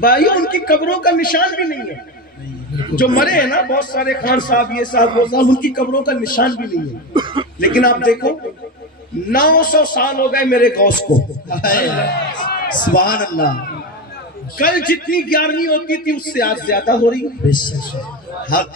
بھائیو، ان کی قبروں کا نشان بھی نہیں ہے۔ جو مرے ہیں نا، بہت سارے خان صاحب، یہ صاحب، وہ صاحب، ان کی قبروں کا نشان بھی نہیں ہے۔ لیکن آپ دیکھو 900 سال ہو گئے میرے غوث کو۔ سبحان اللہ۔ کل جتنی 11ویں ہوتی تھی اس سے آج زیادہ ہو رہی ہے،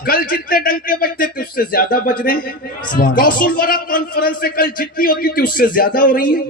کل جتنے ڈنکے بجتے تھے اس سے زیادہ بج رہے ہیں، غوث الورا کانفرنس سے کل جتنی ہوتی تھی اس سے زیادہ ہو رہی ہے۔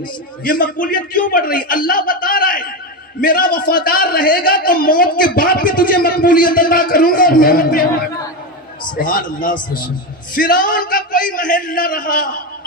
یہ مقبولیت کیوں بڑھ رہی ہے؟ اللہ بتا رہا ہے میرا وفادار رہے گا تو موت کے بعد بھی تجھے مقبولیت عطا کروں گا اور نعمتیں۔ سبحان اللہ۔ فرعون کا کوئی محل نہ رہا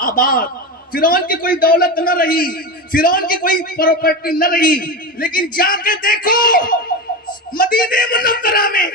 آباد، فرعون کی کوئی دولت نہ رہی، فرعون کی کوئی پراپرٹی نہ رہی، لیکن جا کے دیکھو مدینہ منورہ میں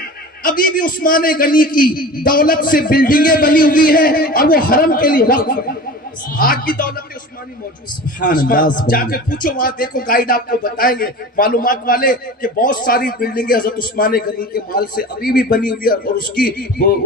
ابھی بھی عثمان غنی کی دولت سے بلڈنگیں بنی ہوئی ہیں اور وہ حرم کے لیے وقف ہے۔ آج کی دولت عثمانی موجود۔ سبحان اللہ۔ جا کے پوچھو وہاں، دیکھو گائیڈ آپ کو بتائیں گے، معلومات والے، کہ بہت ساری بلڈنگیں حضرت عثمان غنی کے مال سے ابھی بھی بنی ہوئی ہے اور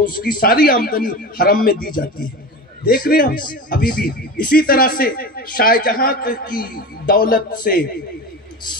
اس کی ساری آمدنی حرم میں دی جاتی ہے۔ دیکھ رہے ہیں ابھی بھی۔ اسی طرح سے شاہ جہاں کی دولت سے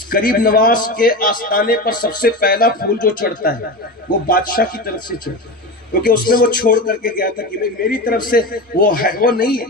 قریب نواز کے آستانے پر سب سے پہلا پھول جو چڑھتا ہے وہ بادشاہ کی طرف سے چڑھتا ہے، کیونکہ اس نے وہ چھوڑ کر کے گیا تھا کہ میری طرف سے وہ ہے، وہ نہیں ہے،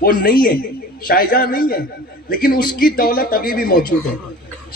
وہ نہیں ہے، شاہ جہاں نہیں ہے، لیکن اس کی دولت ابھی بھی موجود ہے۔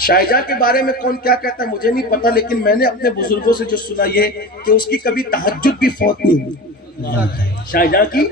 شاہ جہاں کے بارے میں کون کیا کہتا ہے مجھے نہیں پتا، لیکن میں نے اپنے بزرگوں سے جو سنا یہ کہ اس کی کبھی تہجد بھی فوت نہیں ہوئی۔ شاہ جہاں کی،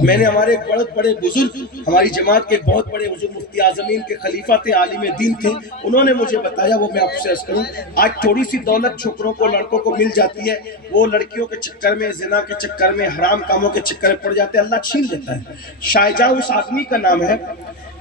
میں نے ہمارے بہت بڑے بزرگ، ہماری جماعت کے بہت بڑے بزرگ مفتی اعظمین کے خلیفہ تھے، عالم دین تھے، انہوں نے مجھے بتایا، وہ میں آپ سے عرض کروں، آج تھوڑی سی دولت چھوکروں کو، لڑکوں کو مل جاتی ہے، وہ لڑکیوں کے چکر میں، زنا کے چکر میں، حرام کاموں کے چکر میں پڑ جاتے ہیں، اللہ چھین لیتا ہے۔ شاہ جہاں اس آدمی کا نام ہے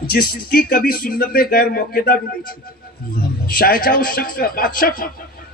جس کی کبھی سنتیں غیر موقعہ بھی نہیں چھوٹی۔ شاہ جہاں اس شخص کا بادشاہ تھا،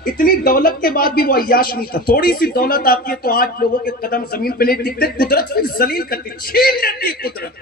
اتنی دولت کے بعد بھی وہ عیاش نہیں تھا۔ تھوڑی سی دولت آتی ہے تو آج لوگوں کے قدم زمین پہ نہیں ٹکتے، قدرت پھر ذلیل کرتی، چھین لیتی قدرت۔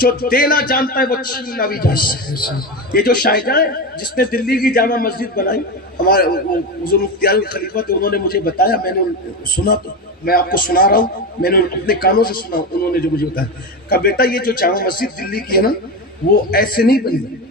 جو دینا جانتا ہے وہ چھیننا بھی جانتا ہے۔ یہ جو شاہ جہاں ہے جس نے دلی کی جامع مسجد بنائی، ہمارے حضور مفتی خلیفہ تھے، انہوں نے مجھے بتایا، میں نے سنا، تو میں آپ کو سنا رہا ہوں، میں نے اپنے کانوں سے سنا، انہوں نے جو مجھے بتایا، کہا بیٹا یہ جو جامع مسجد دلی کی ہے نا وہ ایسے نہیں بنی،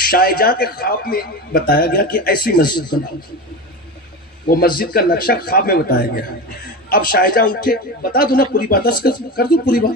شاہ جہاں کے خواب میں بتایا گیا کہ ایسی مسجد بناؤ، وہ مسجد کا نقشہ خواب میں بتایا گیا۔ اب شاہ جہاں اٹھے، بتا دوں نا پوری بات، کر دوں پوری بات؟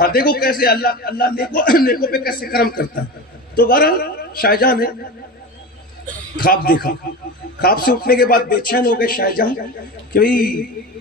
ہاں دیکھو کیسے اللہ نیکوں پہ کیسے کرم کرتا ہے۔ تو بہرحال شاہ جہاں نے خواب دیکھا، خواب سے اٹھنے کے بعد بے چین ہو گئے شاہ جہاں کہ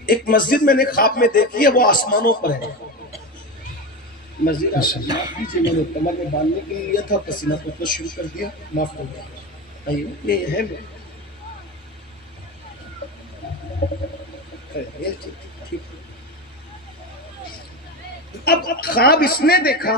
ایک مسجد میں نے خواب میں دیکھی ہے، وہ آسمانوں پر ہے۔ مسجد پیچھے میں نے کمر میں باندھنے کے لیے لیا تھا، پسینہ پوچھنا شروع کر دیا، معاف کر دیا، یہ ہے اب خواب اس نے دیکھا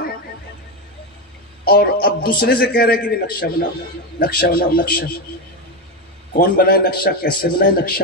اور اب دوسرے سے کہہ رہے کہ نقشہ بنا، نقشہ بنا، نقشہ کون بنائے نقشہ، کیسے بنائے نقشہ،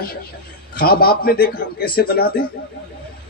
خواب آپ نے دیکھا ہم کیسے بنا دیں؟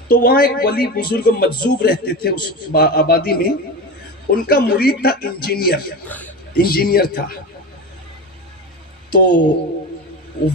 تو وہاں ایک ولی بزرگ مجذوب رہتے تھے اس آبادی میں، ان کا مرید تھا انجینئر تھا، تو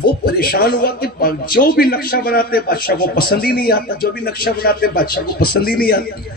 وہ پریشان ہوا کہ جو بھی نقشہ بناتے بادشاہ کو پسند ہی نہیں آتا، جو بھی نقشہ بناتے بادشاہ کو پسند ہی نہیں آتا۔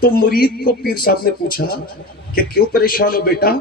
تو مرید کو پیر صاحب نے پوچھا کہ کیوں پریشان ہو بیٹا؟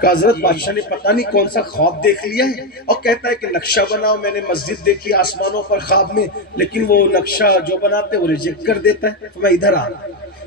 کہ حضرت بادشاہ نے پتہ نہیں کون سا خواب دیکھ لیا ہے اور کہتا ہے کہ نقشہ بناؤ، میں نے مسجد دیکھی آسمانوں پر خواب میں، لیکن وہ نقشہ جو بناتے وہ ریجیکٹ کر دیتا ہے۔ تو میں ادھر آ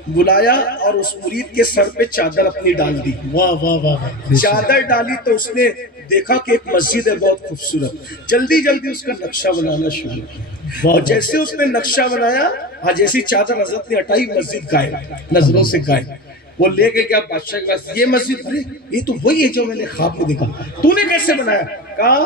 بلایا اور اس مرید کے سر پہ چادر اپنی ڈال دی۔ واہ واہ واہ، چادر ڈالی تو اس نے دیکھا کہ ایک مسجد ہے بہت خوبصورت، جلدی جلدی اس کا نقشہ بنانا شروع کیا، اور جیسے اس نے نقشہ بنایا، ہاں جیسی چادر حضرت نے ہٹائی، مسجد غائب، نظروں سے غائب۔ وہ لے کے کیا بادشاہ کے پاس، یہ مسجد، ارے یہ تو وہی ہے جو میں نے خواب میں دیکھا، تو نے کیسے بنایا؟ کہا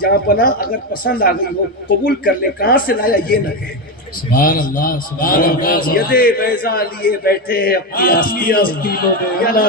جہاں پناہ اگر پسند آ گئی وہ قبول کر لے، کہاں سے لایا یہ نہ کہے۔ سبحان اللہ سبحان اللہ۔ یدے بیضا لیے بیٹھے اپنی آستینوں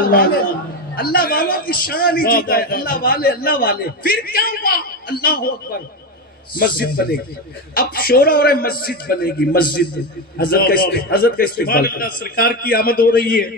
میں، اللہ والوں کی شان ہی جیتا ہے، اللہ والے۔ پھر کیا ہوا؟ اللہ اکبر، مسجد بنے گی۔ اب شورا ہو رہا ہے مسجد بنے گی، مسجد حضرت کا استقبال۔ سرکار کی آمد ہو رہی ہے،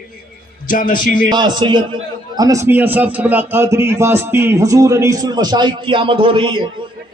جانشین سید انس میاں صاحب قبلہ قادری واسطی حضور انیس المشائخ کی آمد ہو رہی ہے۔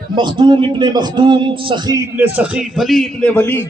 مخدوم ابن مخدوم، سخی ابن سخی، ولی ابن ولی،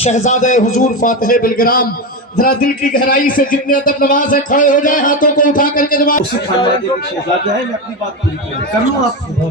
شہزادہ حضور فاتح بالگرام، ذرا دل کی گہرائی سے جتنے ادب نواز ہیں کھڑے ہو جائیں، ہاتھوں کو اٹھا کر کے جواب۔ اسی خاندان کے شہزادہ ہے، میں اپنی بات پوری کر لوں آپ کو۔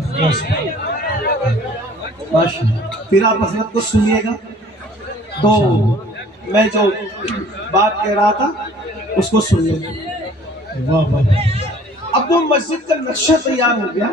پھر آپ حضرت کو سنیے گا۔ تو میں جو بات کہہ رہا تھا اس کو سنیے گا۔ اب وہ مسجد کا نقشہ تیار ہو گیا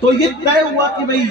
تو یہ طے ہوا کہ بھئی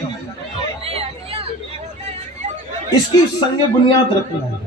اس کی سنگ بنیاد رکھنا ہے،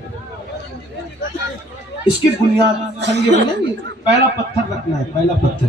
اس کی بنیاد سنگ بنیاد پہلا پتھر رکھنا ہے، پہلا پتھر۔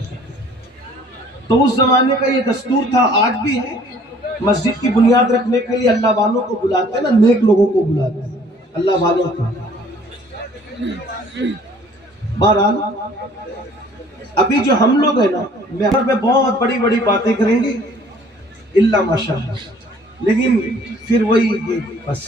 تو اس زمانے کا یہ دستور تھا، آج بھی ہے، مسجد کی بنیاد رکھنے کے لیے اللہ والوں کو بلاتے ہیں نا، نیک لوگوں کو بلاتے ہیں، اللہ والوں کو۔ بہرحال ابھی جو ہم لوگ ہیں نا، محور میں بہت بڑی بڑی باتیں کریں گے اللہ ماشاءاللہ، لیکن پھر وہی بس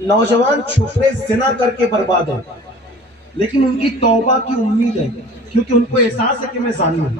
نوجوان چھپڑے زنا کر کے برباد ہیں، لیکن ان کی توبہ کی امید ہے، کیونکہ ان کو احساس ہے کہ میں زانی ہوں۔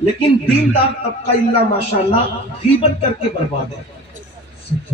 لیکن دیندار طبقہ اللہ ماشاءاللہ غیبت کر کے برباد ہے،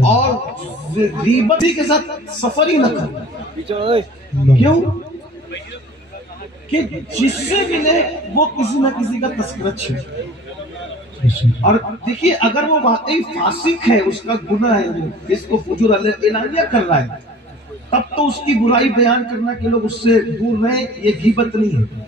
اور غیبت کے ساتھ سفر ہی نہ کرنا۔ کیوں؟ کہ جس سے ملے وہ کسی نہ کسی کا تذکرہ چھوڑے۔ اور دیکھیے اگر وہ واقعی فاسق ہے، اس کا گناہ ہے، اس کو فجور اعلانیہ کر رہا ہے، تب تو اس کی برائی بیان کرنا کہ لوگ اس سے دور رہیں، یہ غیبت نہیں ہے۔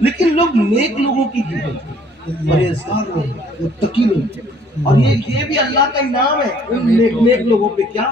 لیکن لوگ نیک لوگوں کی غیبت، پرہیزگار لوگ، متقی لوگ، اور یہ بھی اللہ کا انعام ہے ان نیک لوگوں پہ، کیا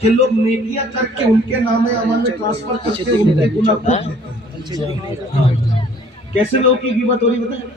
کہ لوگ نیکیاں کر کے ان کے نام اعمال میں ٹرانسفر کر کے ان کے گناہ کھود لیتے ہیں۔ کیسے لوگوں کی غیبت ہو رہی بتائیں؟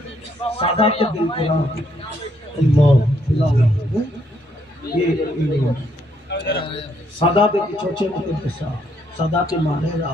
سادات دل کے نام، سادات کی چھوچے مطلب کے ساتھ، سادات مانیرہ،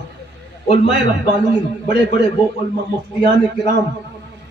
علماء ربانین، بڑے بڑے وہ علماء مفتیان کرام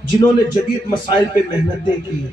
جنہوں نے جدید مسائل پہ محنتیں کی،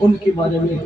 ان کے بارے میں